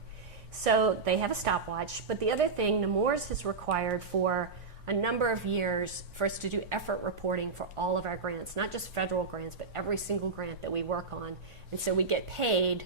So they have a stopwatch, but the other thing, Nemours has required for a number of years for us to do effort reporting for all of our grants, not just federal grants, but every single grant that we work on. And so we get paid,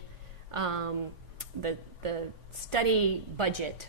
the study budget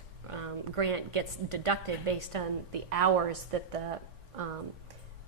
grant gets deducted based on the hours that the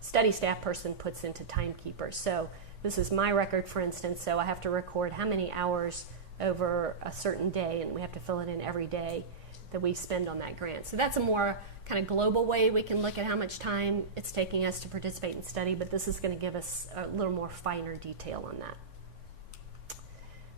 study staff person puts into timekeepers. So this is my record, for instance, so I have to record how many hours over a certain day, and we have to fill it in every day that we spend on that grant. So that's a more kind of global way we can look at how much time it's taking us to participate in study, but this is going to give us a little more finer detail on that.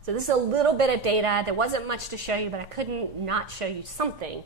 So this is a little bit of data. There wasn't much to show you, but I couldn't not show you something.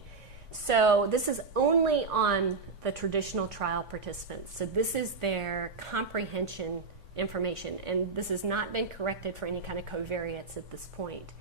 So this is only on the traditional trial participants. So this is their comprehension information, and this has not been corrected for any kind of covariates at this point.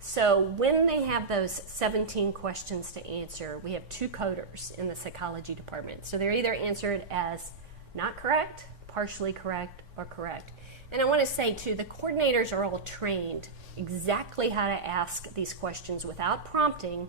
So when they have those 17 questions to answer, we have 2 coders in the psychology department. So they're either answered as not correct, partially correct, or correct. And I want to say, too, the coordinators are all trained exactly how to ask these questions without prompting,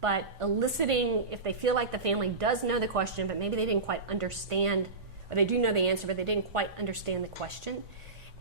but eliciting if they feel like the family does know the question, but maybe they didn't quite understand, or they do know the answer, but they didn't quite understand the question.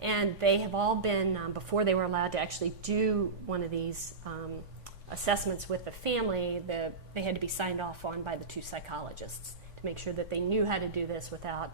And they have all been, before they were allowed to actually do one of these assessments with the family, they had to be signed off on by the 2 psychologists to make sure that they knew how to do this without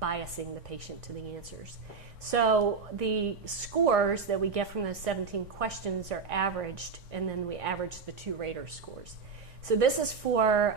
biasing the patient to the answers. So the scores that we get from those 17 questions are averaged, and then we average the 2 rater scores. So this is for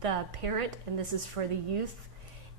the parent, and this is for the youth.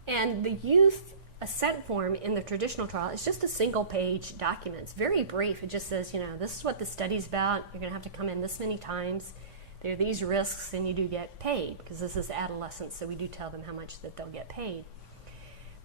And the youth assent form in the traditional trial is just a single-page document. It's very brief. It just says, this is what the study's about. You're going to have to come in this many times. There are these risks, and you do get paid, because this is adolescence, so we do tell them how much that they'll get paid.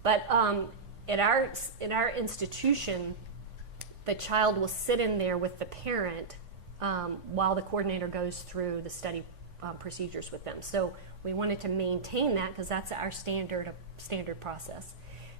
But in our institution, the child will sit in there with the parent while the coordinator goes through the study procedures with them. So we wanted to maintain that because that's our standard process.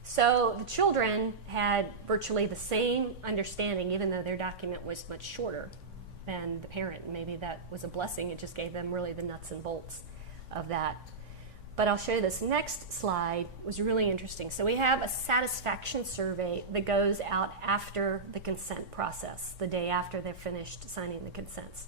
So the children had virtually the same understanding, even though their document was much shorter than the parent. Maybe that was a blessing. It just gave them really the nuts and bolts of that. But I'll show you this next slide. Was really interesting. So we have a satisfaction survey that goes out after the consent process, the day after they're finished signing the consents.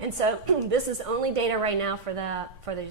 And so this is only data right now for the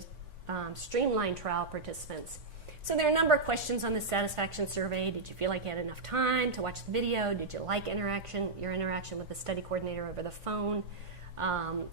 streamlined trial participants. So there are a number of questions on the satisfaction survey. Did you feel like you had enough time to watch the video? Did you like your interaction with the study coordinator over the phone?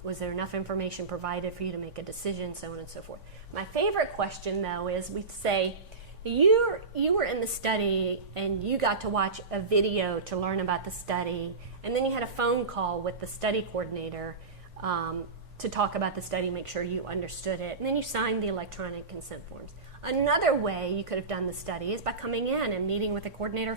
Was there enough information provided for you to make a decision, so on and so forth? My favorite question, though, is we'd say, you were in the study and you got to watch a video to learn about the study, and then you had a phone call with the study coordinator to talk about the study, make sure you understood it, and then you signed the electronic consent forms. Another way you could have done the study is by coming in and meeting with the coordinator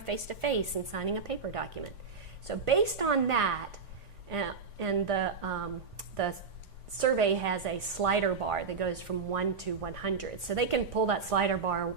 face-to-face and signing a paper document. So based on that, and the survey has a slider bar that goes from 1 to 100. So they can pull that slider bar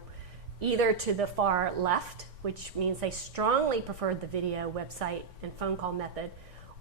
either to the far left, which means they strongly preferred the video, website, and phone call method,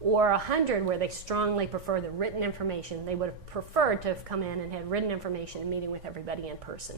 or 100 where they strongly prefer the written information. They would have preferred to have come in and had written information and meeting with everybody in person.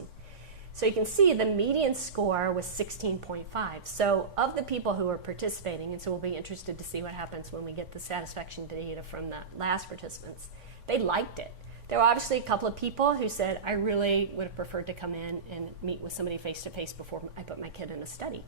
So you can see the median score was 16.5. So of the people who are participating, and so we'll be interested to see what happens when we get the satisfaction data from the last participants, they liked it. There were obviously a couple of people who said, I really would have preferred to come in and meet with somebody face-to-face before I put my kid in a study.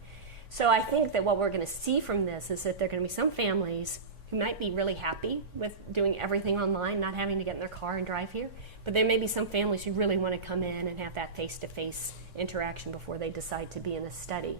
So I think that what we're going to see from this is that there are going to be some families who might be really happy with doing everything online, not having to get in their car and drive here. But there may be some families who really want to come in and have that face-to-face interaction before they decide to be in a study.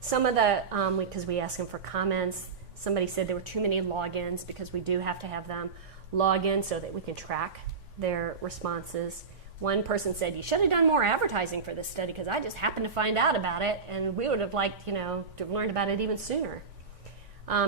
Some of the, because we asked them for comments, somebody said there were too many logins because we do have to have them log in so that we can track their responses. One person said, you should have done more advertising for this study because I just happened to find out about it and we would have liked, to have learned about it even sooner.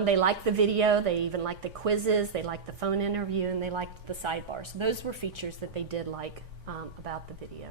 They liked the video, they even liked the quizzes, they liked the phone interview, and they liked the sidebar. So those were features that they did like about the video.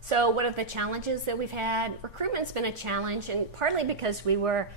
So what are the challenges that we've had? Recruitment's been a challenge, and partly because we were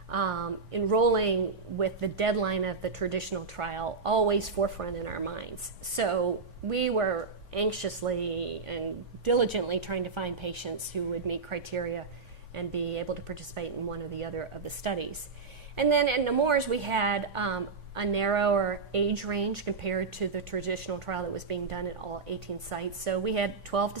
enrolling with the deadline of the traditional trial always forefront in our minds. So we were anxiously and diligently trying to find patients who would meet criteria and be able to participate in one or the other of the studies. And then in Nemours, we had a narrower age range compared to the traditional trial that was being done at all 18 sites. So we had 12 to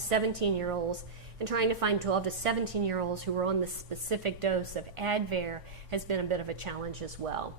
17-year-olds, and trying to find 12 to 17-year-olds who were on the specific dose of Advair has been a bit of a challenge as well.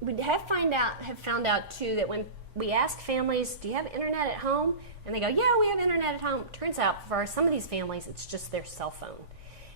We have found out, too, that when we ask families, do you have internet at home? And they go, yeah, we have internet at home. Turns out for some of these families, it's just their cell phone.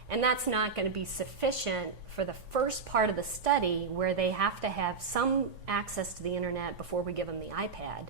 And that's not going to be sufficient for the first part of the study where they have to have some access to the internet before we give them the iPad.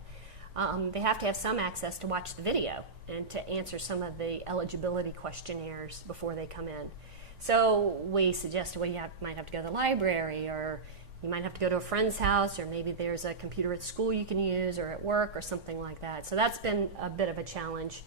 They have to have some access to watch the video and to answer some of the eligibility questionnaires before they come in. So we suggested, well, you might have to go to the library, or you might have to go to a friend's house, or maybe there's a computer at school you can use, or at work, or something like that. So that's been a bit of a challenge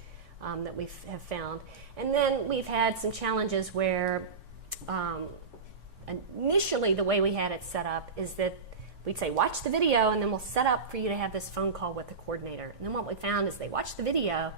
that we have found. And then we've had some challenges where initially the way we had it set up is that we'd say, watch the video, and then we'll set up for you to have this phone call with the coordinator. And then what we found is they watched the video,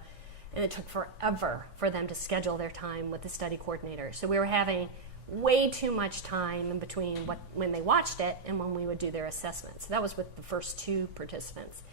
and it took forever for them to schedule their time with the study coordinator. So we were having way too much time in between when they watched it and when we would do their assessment. So that was with the first 2 participants,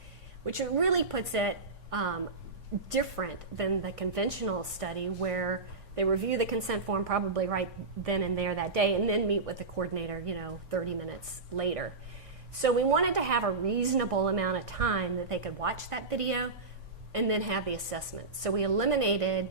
which it really puts it different than the conventional study where they review the consent form probably right then and there that day and then meet with the coordinator, 30 minutes later. So we wanted to have a reasonable amount of time that they could watch that video and then have the assessment. So we eliminated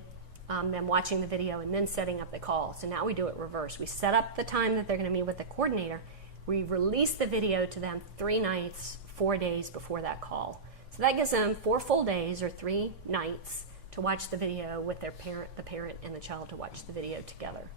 them watching the video and then setting up the call. So now we do it reverse. We set up the time that they're going to meet with the coordinator. We release the video to them 3 nights, 4 days before that call. So that gives them 4 full days or 3 nights to watch the video with the parent and the child to watch the video together.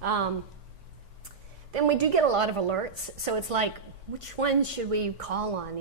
Then we do get a lot of alerts. So it's like, which ones should we call on?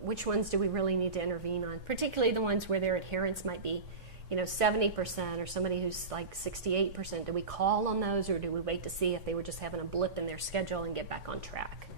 Which ones do we really need to intervene on? Particularly the ones where their adherence might be, 70% or somebody who's like 68%. Do we call on those, or do we wait to see if they were just having a blip in their schedule and get back on track?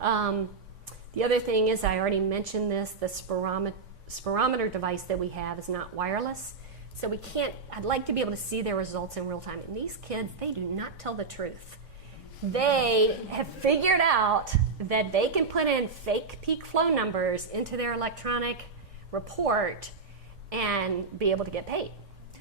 The other thing is, I already mentioned this, the spirometer device that we have is not wireless. So I'd like to be able to see their results in real time. And these kids, they do not tell the truth. They have figured out that they can put in fake peak flow numbers into their electronic report and be able to get paid.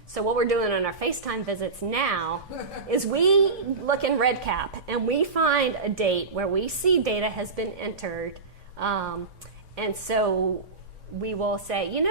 So what we're doing on our FaceTime visits now is we look in REDCap and we find a date where we see data has been entered. And so we will say,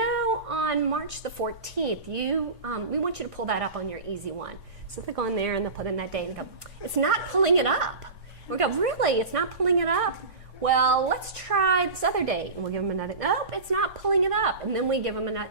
on March the 14th, we want you to pull that up on your Easy One. So they go in there and they'll put in that date and go, it's not pulling it up. We go, really? It's not pulling it up? Well, let's try this other date. And we'll give them another, nope, it's not pulling it up. And then we give them another.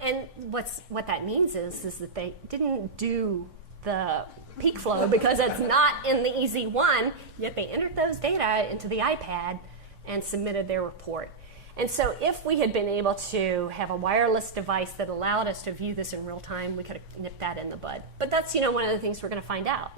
And what that means is that they didn't do the peak flow because it's not in the Easy One, yet they entered those data into the iPad and submitted their report. And so if we had been able to have a wireless device that allowed us to view this in real time, we could have nipped that in the bud. But that's, one of the things we're going to find out,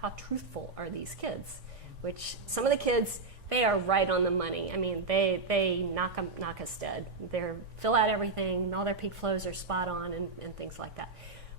how truthful are these kids? Which some of the kids, they are right on the money. I mean, they knock us dead. They fill out everything, all their peak flows are spot on and things like that.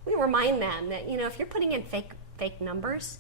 We remind them that, if you're putting in fake numbers,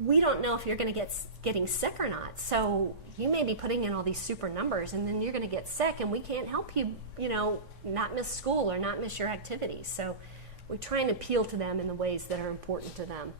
we don't know if you're going to getting sick or not. So you may be putting in all these super numbers and then you're going to get sick and we can't help you, not miss school or not miss your activities. So we try and appeal to them in the ways that are important to them.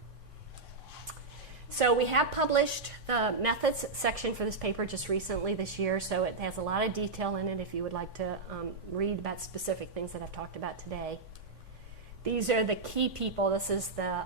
So we have published the methods section for this paper just recently this year, so it has a lot of detail in it if you would like to read about specific things that I've talked about today. These are the key people. This is the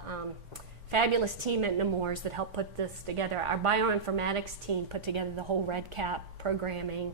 fabulous team at Nemours that helped put this together. Our bioinformatics team put together the whole REDCap programming,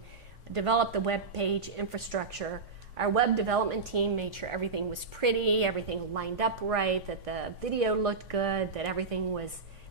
developed the web page infrastructure. Our web development team made sure everything was pretty, everything lined up right, that the video looked good, that everything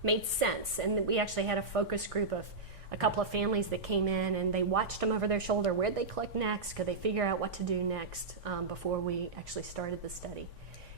made sense. And we actually had a focus group of a couple of families that came in and they watched them over their shoulder. Where'd they click next? Could they figure out what to do next before we actually started the study?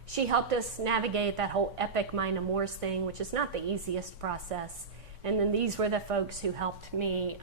She helped us navigate that whole Epic My Nemours thing, which is not the easiest process. And then these were the folks who helped me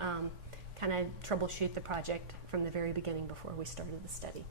kind of troubleshoot the project from the very beginning before we started the study.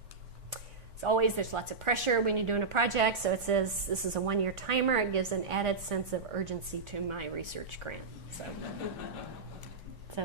As always, there's lots of pressure when you're doing a project, so it says this is a 1-year timer. It gives an added sense of urgency to my research grant. So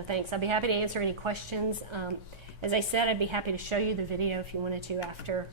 thanks. I'll be happy to answer any questions. As I said, I'd be happy to show you the video if you wanted to after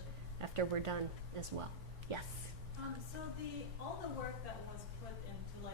we're done as well. Yes? So all the work that was put into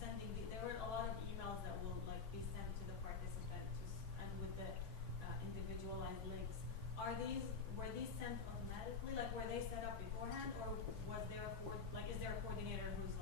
sending, there were a lot of emails that will be sent to the participants and with the individualized links. Were these sent automatically? Were they set up beforehand, or was there is there a coordinator who's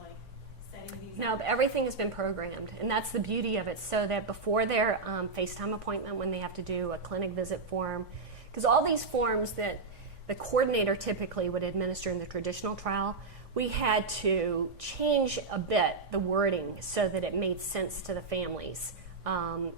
setting these No, up? everything has been programmed, and that's the beauty of it, so that before their FaceTime appointment, when they have to do a clinic visit form, because all these forms that the coordinator typically would administer in the traditional trial, we had to change a bit the wording so that it made sense to the families. So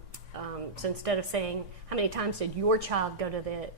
instead of saying, how many times did your child go to the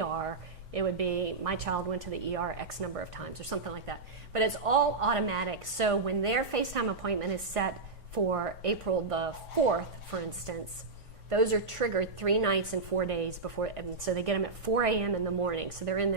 ER, it would be, my child went to the ER X number of times or something like that. But it's all automatic, so when their FaceTime appointment is set for April the 4th, for instance, those are triggered 3 nights and 4 days before, and so they get them at 4 a.m. in the morning, so they're in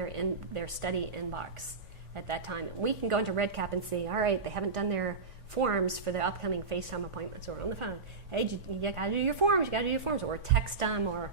their study inbox at that time. We can go into RedCap and see, all right, they haven't done their forms for the upcoming FaceTime appointments, or on the phone, hey, you gotta do your forms, or text them, or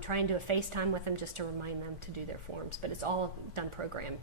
try and do a FaceTime with them just to remind them to do their forms. But it's all done programmed.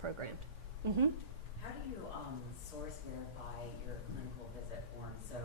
Mm-hmm. How do you source verify your clinical visit form? So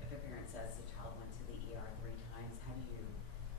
if a parent says the child went to the ER 3 times, how do you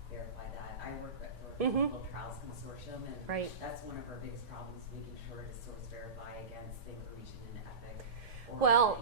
verify that? I work at the Clinical Trials Consortium, and that's one of our biggest problems, making sure to source verify against the information in Epic or Well,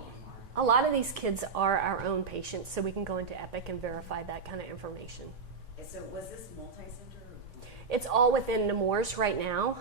EMR. a lot of these kids are our own patients, so we can go into Epic and verify that kind of information. So was this multi-center? It's all within Nemours right now.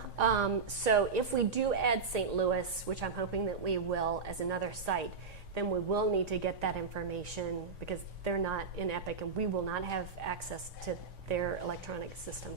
So if we do add St. Louis, which I'm hoping that we will as another site, then we will need to get that information because they're not in Epic and we will not have access to their electronic system.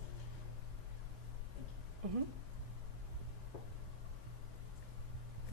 Mm-hmm.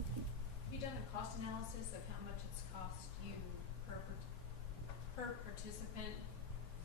Have you done a cost analysis of how much it's cost you per participant,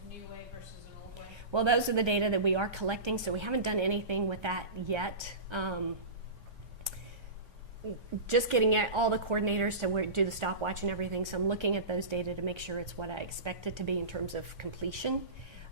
a new way versus an old way? Well, those are the data that we are collecting, so we haven't done anything with that yet. Just getting at all the coordinators to do the stopwatch and everything, so I'm looking at those data to make sure it's what I expect it to be in terms of completion.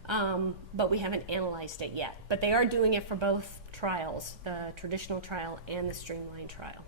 But we haven't analyzed it yet. But they are doing it for both trials, the traditional trial and the streamlined trial.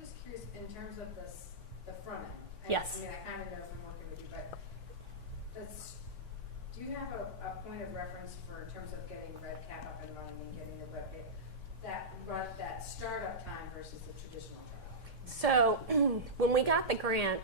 Just curious, in terms of this, the front end. Yes. I mean, I kind of know from working with you, but do you have a point of reference for in terms of getting RedCap up and running and getting the web page, that startup time versus the traditional trial? So when we got the grant,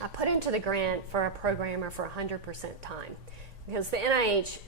I put into the grant for a programmer for 100% time because the NIH,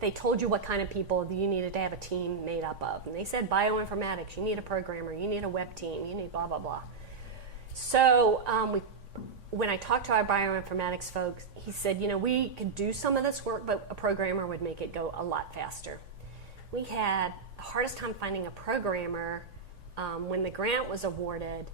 they told you what kind of people you needed to have a team made up of. And they said bioinformatics, you need a programmer, you need a web team, you need blah, blah, blah. So when I talked to our bioinformatics folks, he said, we could do some of this work, but a programmer would make it go a lot faster. We had the hardest time finding a programmer when the grant was awarded.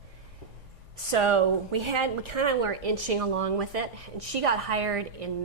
So we kind of were inching along with it, and she got hired in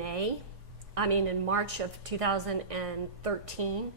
March of 2013,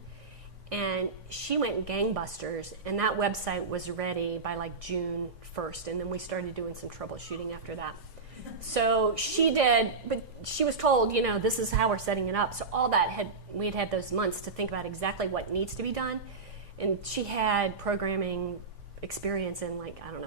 and she went gangbusters, and that website was ready by like June 1st, and then we started doing some troubleshooting after that. So she did, but she was told, this is how we're setting it up. So all that we had those months to think about exactly what needs to be done, and she had programming experience in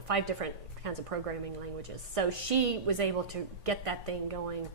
5 different kinds of programming languages. So she was able to get that thing going.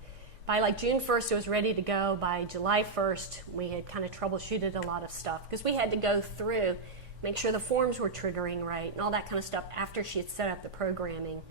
By June 1st, it was ready to go. By July 1st, we had kind of troubleshooted a lot of stuff because we had to go through, make sure the forms were triggering right and all that kind of stuff after she had set up the programming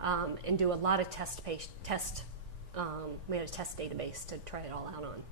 and do a lot of we had a test database to try it all out on.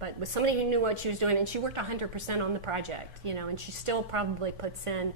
But with somebody who knew what she was doing, and she worked 100% on the project, and she still probably puts in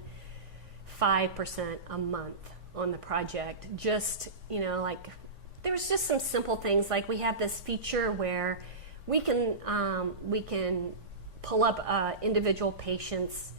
5% a month on the project. Just, there was just some simple things, like we have this feature where we can pull up individual patients'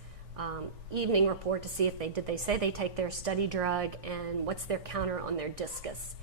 evening report to see if they say they take their study drug and what's their counter on their discus.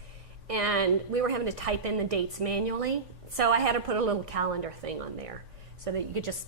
And we were having to type in the dates manually, so I had to put a little calendar thing on there so that you could just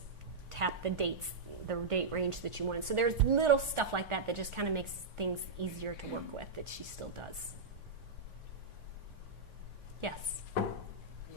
tap the dates, the date range that you wanted. So there's little stuff like that that just kind of makes things easier to work with that she still does. Yes? Yeah,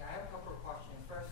I have a couple of questions. First,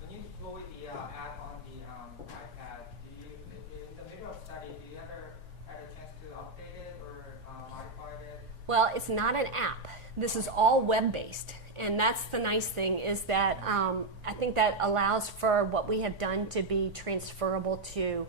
when you deploy the app on the iPad, in the middle of study, do you ever had a chance to update it or modify it? Well, it's not an app. This is all web-based. And that's the nice thing is that I think that allows for what we have done to be transferable to,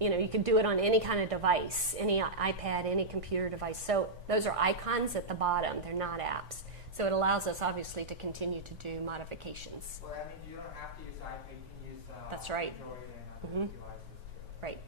you can do it on any kind of device, any iPad, any computer device. So those are icons at the bottom. They're not apps. So it allows us, obviously, to continue to do modifications. Well, you don't have to use iPad. You can use That's right. Android and other devices too. Right.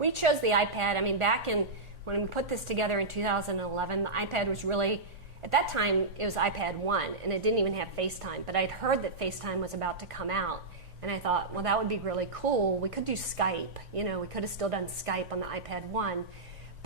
We chose the iPad. Back when we put this together in 2011, the iPad was really, at that time, it was iPad 1, and it didn't even have FaceTime. But I'd heard that FaceTime was about to come out, and I thought, well, that would be really cool. We could do Skype. We could have still done Skype on the iPad 1.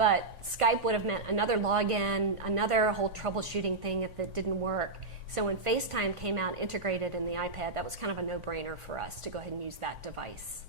But Skype would have meant another login, another whole troubleshooting thing if it didn't work. So when FaceTime came out integrated in the iPad, that was kind of a no-brainer for us to go ahead and use that device.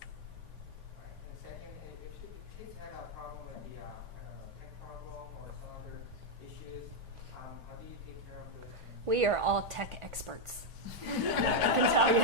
Right. And second, if kids had a problem with the tech problem or some other issues, how do you take care of those things? We are all tech experts. I can tell you.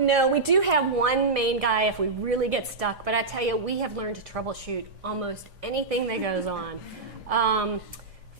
No, we do have one main guy if we really get stuck, but I tell you, we have learned to troubleshoot almost anything that goes on.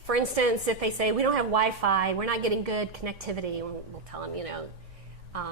For instance, if they say, we don't have Wi-Fi, we're not getting good connectivity, we'll tell them,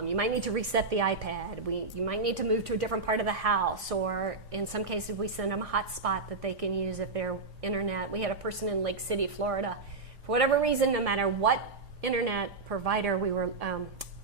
you might need to reset the iPad. You might need to move to a different part of the house, or in some cases, we send them a hotspot that they can use if their internet. We had a person in Lake City, Florida. For whatever reason, no matter what internet provider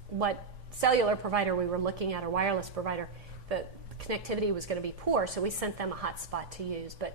what cellular provider we were looking at, or wireless provider, the connectivity was going to be poor, so we sent them a hotspot to use. But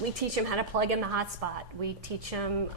we teach them how to plug in the hotspot. We teach them,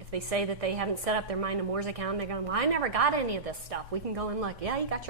if they say that they haven't set up their Mind Moore's account, they're going, well, I never got any of this stuff. We can go and look. Yeah, you got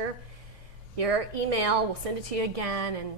your email. We'll send it to you again. And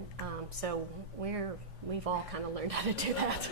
so we've all kind of learned how to do that.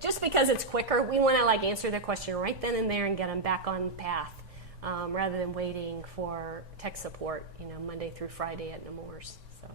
Just because it's quicker, we want to answer their question right then and there and get them back on path, rather than waiting for tech support, Monday through Friday at Nemours. So.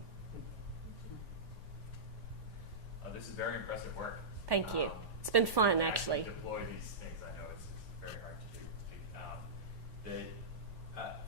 This is very impressive work. Thank you. It's been fun, actually. Deploy these things. I know it's very hard to do.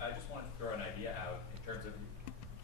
I just wanted to throw an idea out in terms of,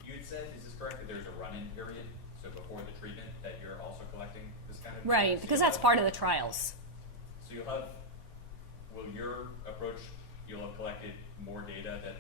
you had said, is this correct, that there's a run-in period, so before the treatment, that you're also collecting this kind of data? Right, So because that's part of the trials. So will your approach, you'll have collected more data than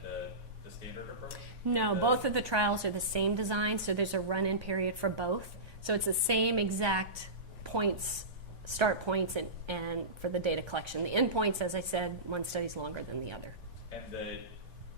the standard approach? No, both of the trials are the same design, so there's a run-in period for both. So it's the same exact points, start points, and for the data collection. The end points, as I said, one study's longer than the other. And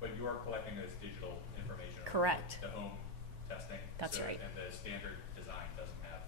but you are collecting this digital information. Correct. The home testing. That's right. And the standard design doesn't have.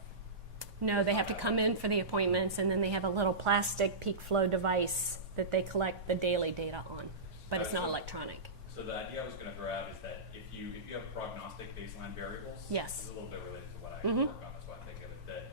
No, they have to come in for the appointments, and then they have a little plastic peak flow device that they collect the daily data on, but it's not electronic. So the idea I was going to throw out is that if you have prognostic baseline variables, Yes. this is a little bit related to what I work on, that's why I think of it, that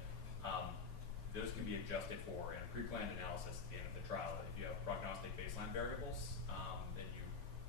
those can be adjusted for in a pre-planned analysis at the end of the trial. If you have prognostic baseline variables, and you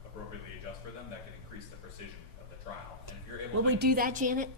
appropriately adjust for them, that can increase the precision of the trial. And if you're able Will to we do that, Janet?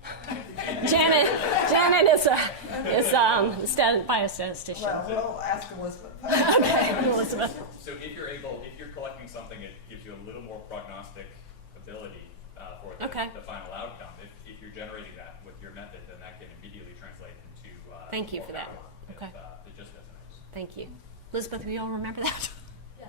Janet is biostatistician. Well, we'll ask Elizabeth. Okay, Elizabeth. So if you're collecting something, it gives you a little more prognostic ability for the final outcome. If you're generating that with your method, then that can immediately translate into Thank you more for that. power Okay. if it just doesn't. Thank you. Elizabeth, we all remember that? Yeah.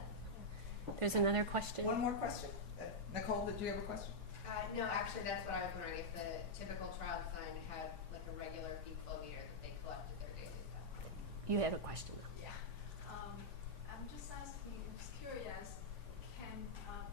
There's another question. One more question. Nicole, did you have a question? No, actually, that's what I was wondering, if the typical trial design had a regular peak flow meter that they collected their daily stuff. You have a question. Yeah. I'm just asking, I'm just curious, can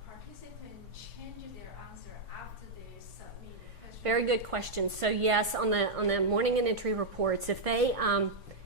participants change their answer after they submit the question? Very good question. So yes, on the morning and entry reports, if they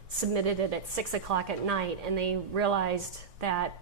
submitted it at 6 o'clock at night and they realized that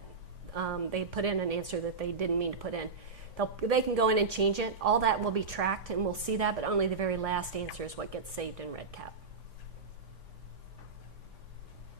they put in an answer that they didn't mean to put in, they can go in and change it. All that will be tracked, and we'll see that, but only the very last answer is what gets saved in REDCap.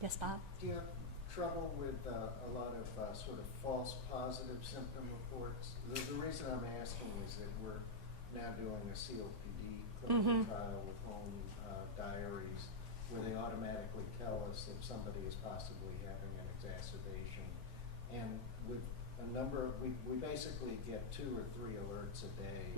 Yes, Bob? Do you have trouble with a lot of sort of false positive symptom reports? The reason I'm asking is that we're now doing a COPD clinical trial with home diaries where they automatically tell us if somebody is possibly having an exacerbation. And with a number of, we basically get 2 or 3 alerts a day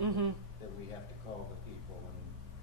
that we have to call the people and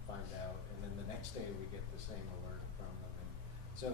find out, and then the next day we get the same alert from them. And so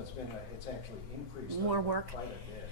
it's actually increased More work. quite a bit.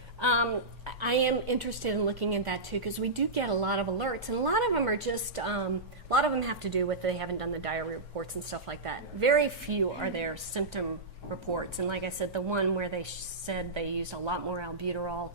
I am interested in looking at that too, because we do get a lot of alerts, and a lot of them are just, a lot of them have to do with they haven't done the diary reports and stuff like that. Very few are there symptom reports, and like I said, the one where they said they used a lot more albuterol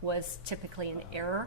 was typically an error.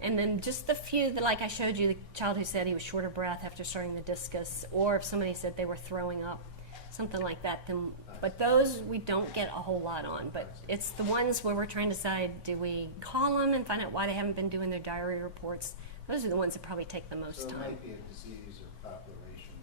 And then just the few that, like I showed you, the child who said he was short of breath after starting the discus, or if somebody said they were throwing up, something like that. Then, but those we don't get a whole lot on. But it's the ones where we're trying to decide, do we call them and find out why they haven't been doing their diary reports? Those are the ones that probably take the most So it time. might be a disease or population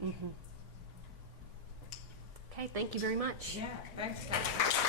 related. Okay. Okay, thank you very much. Yeah, thanks, Kathryn.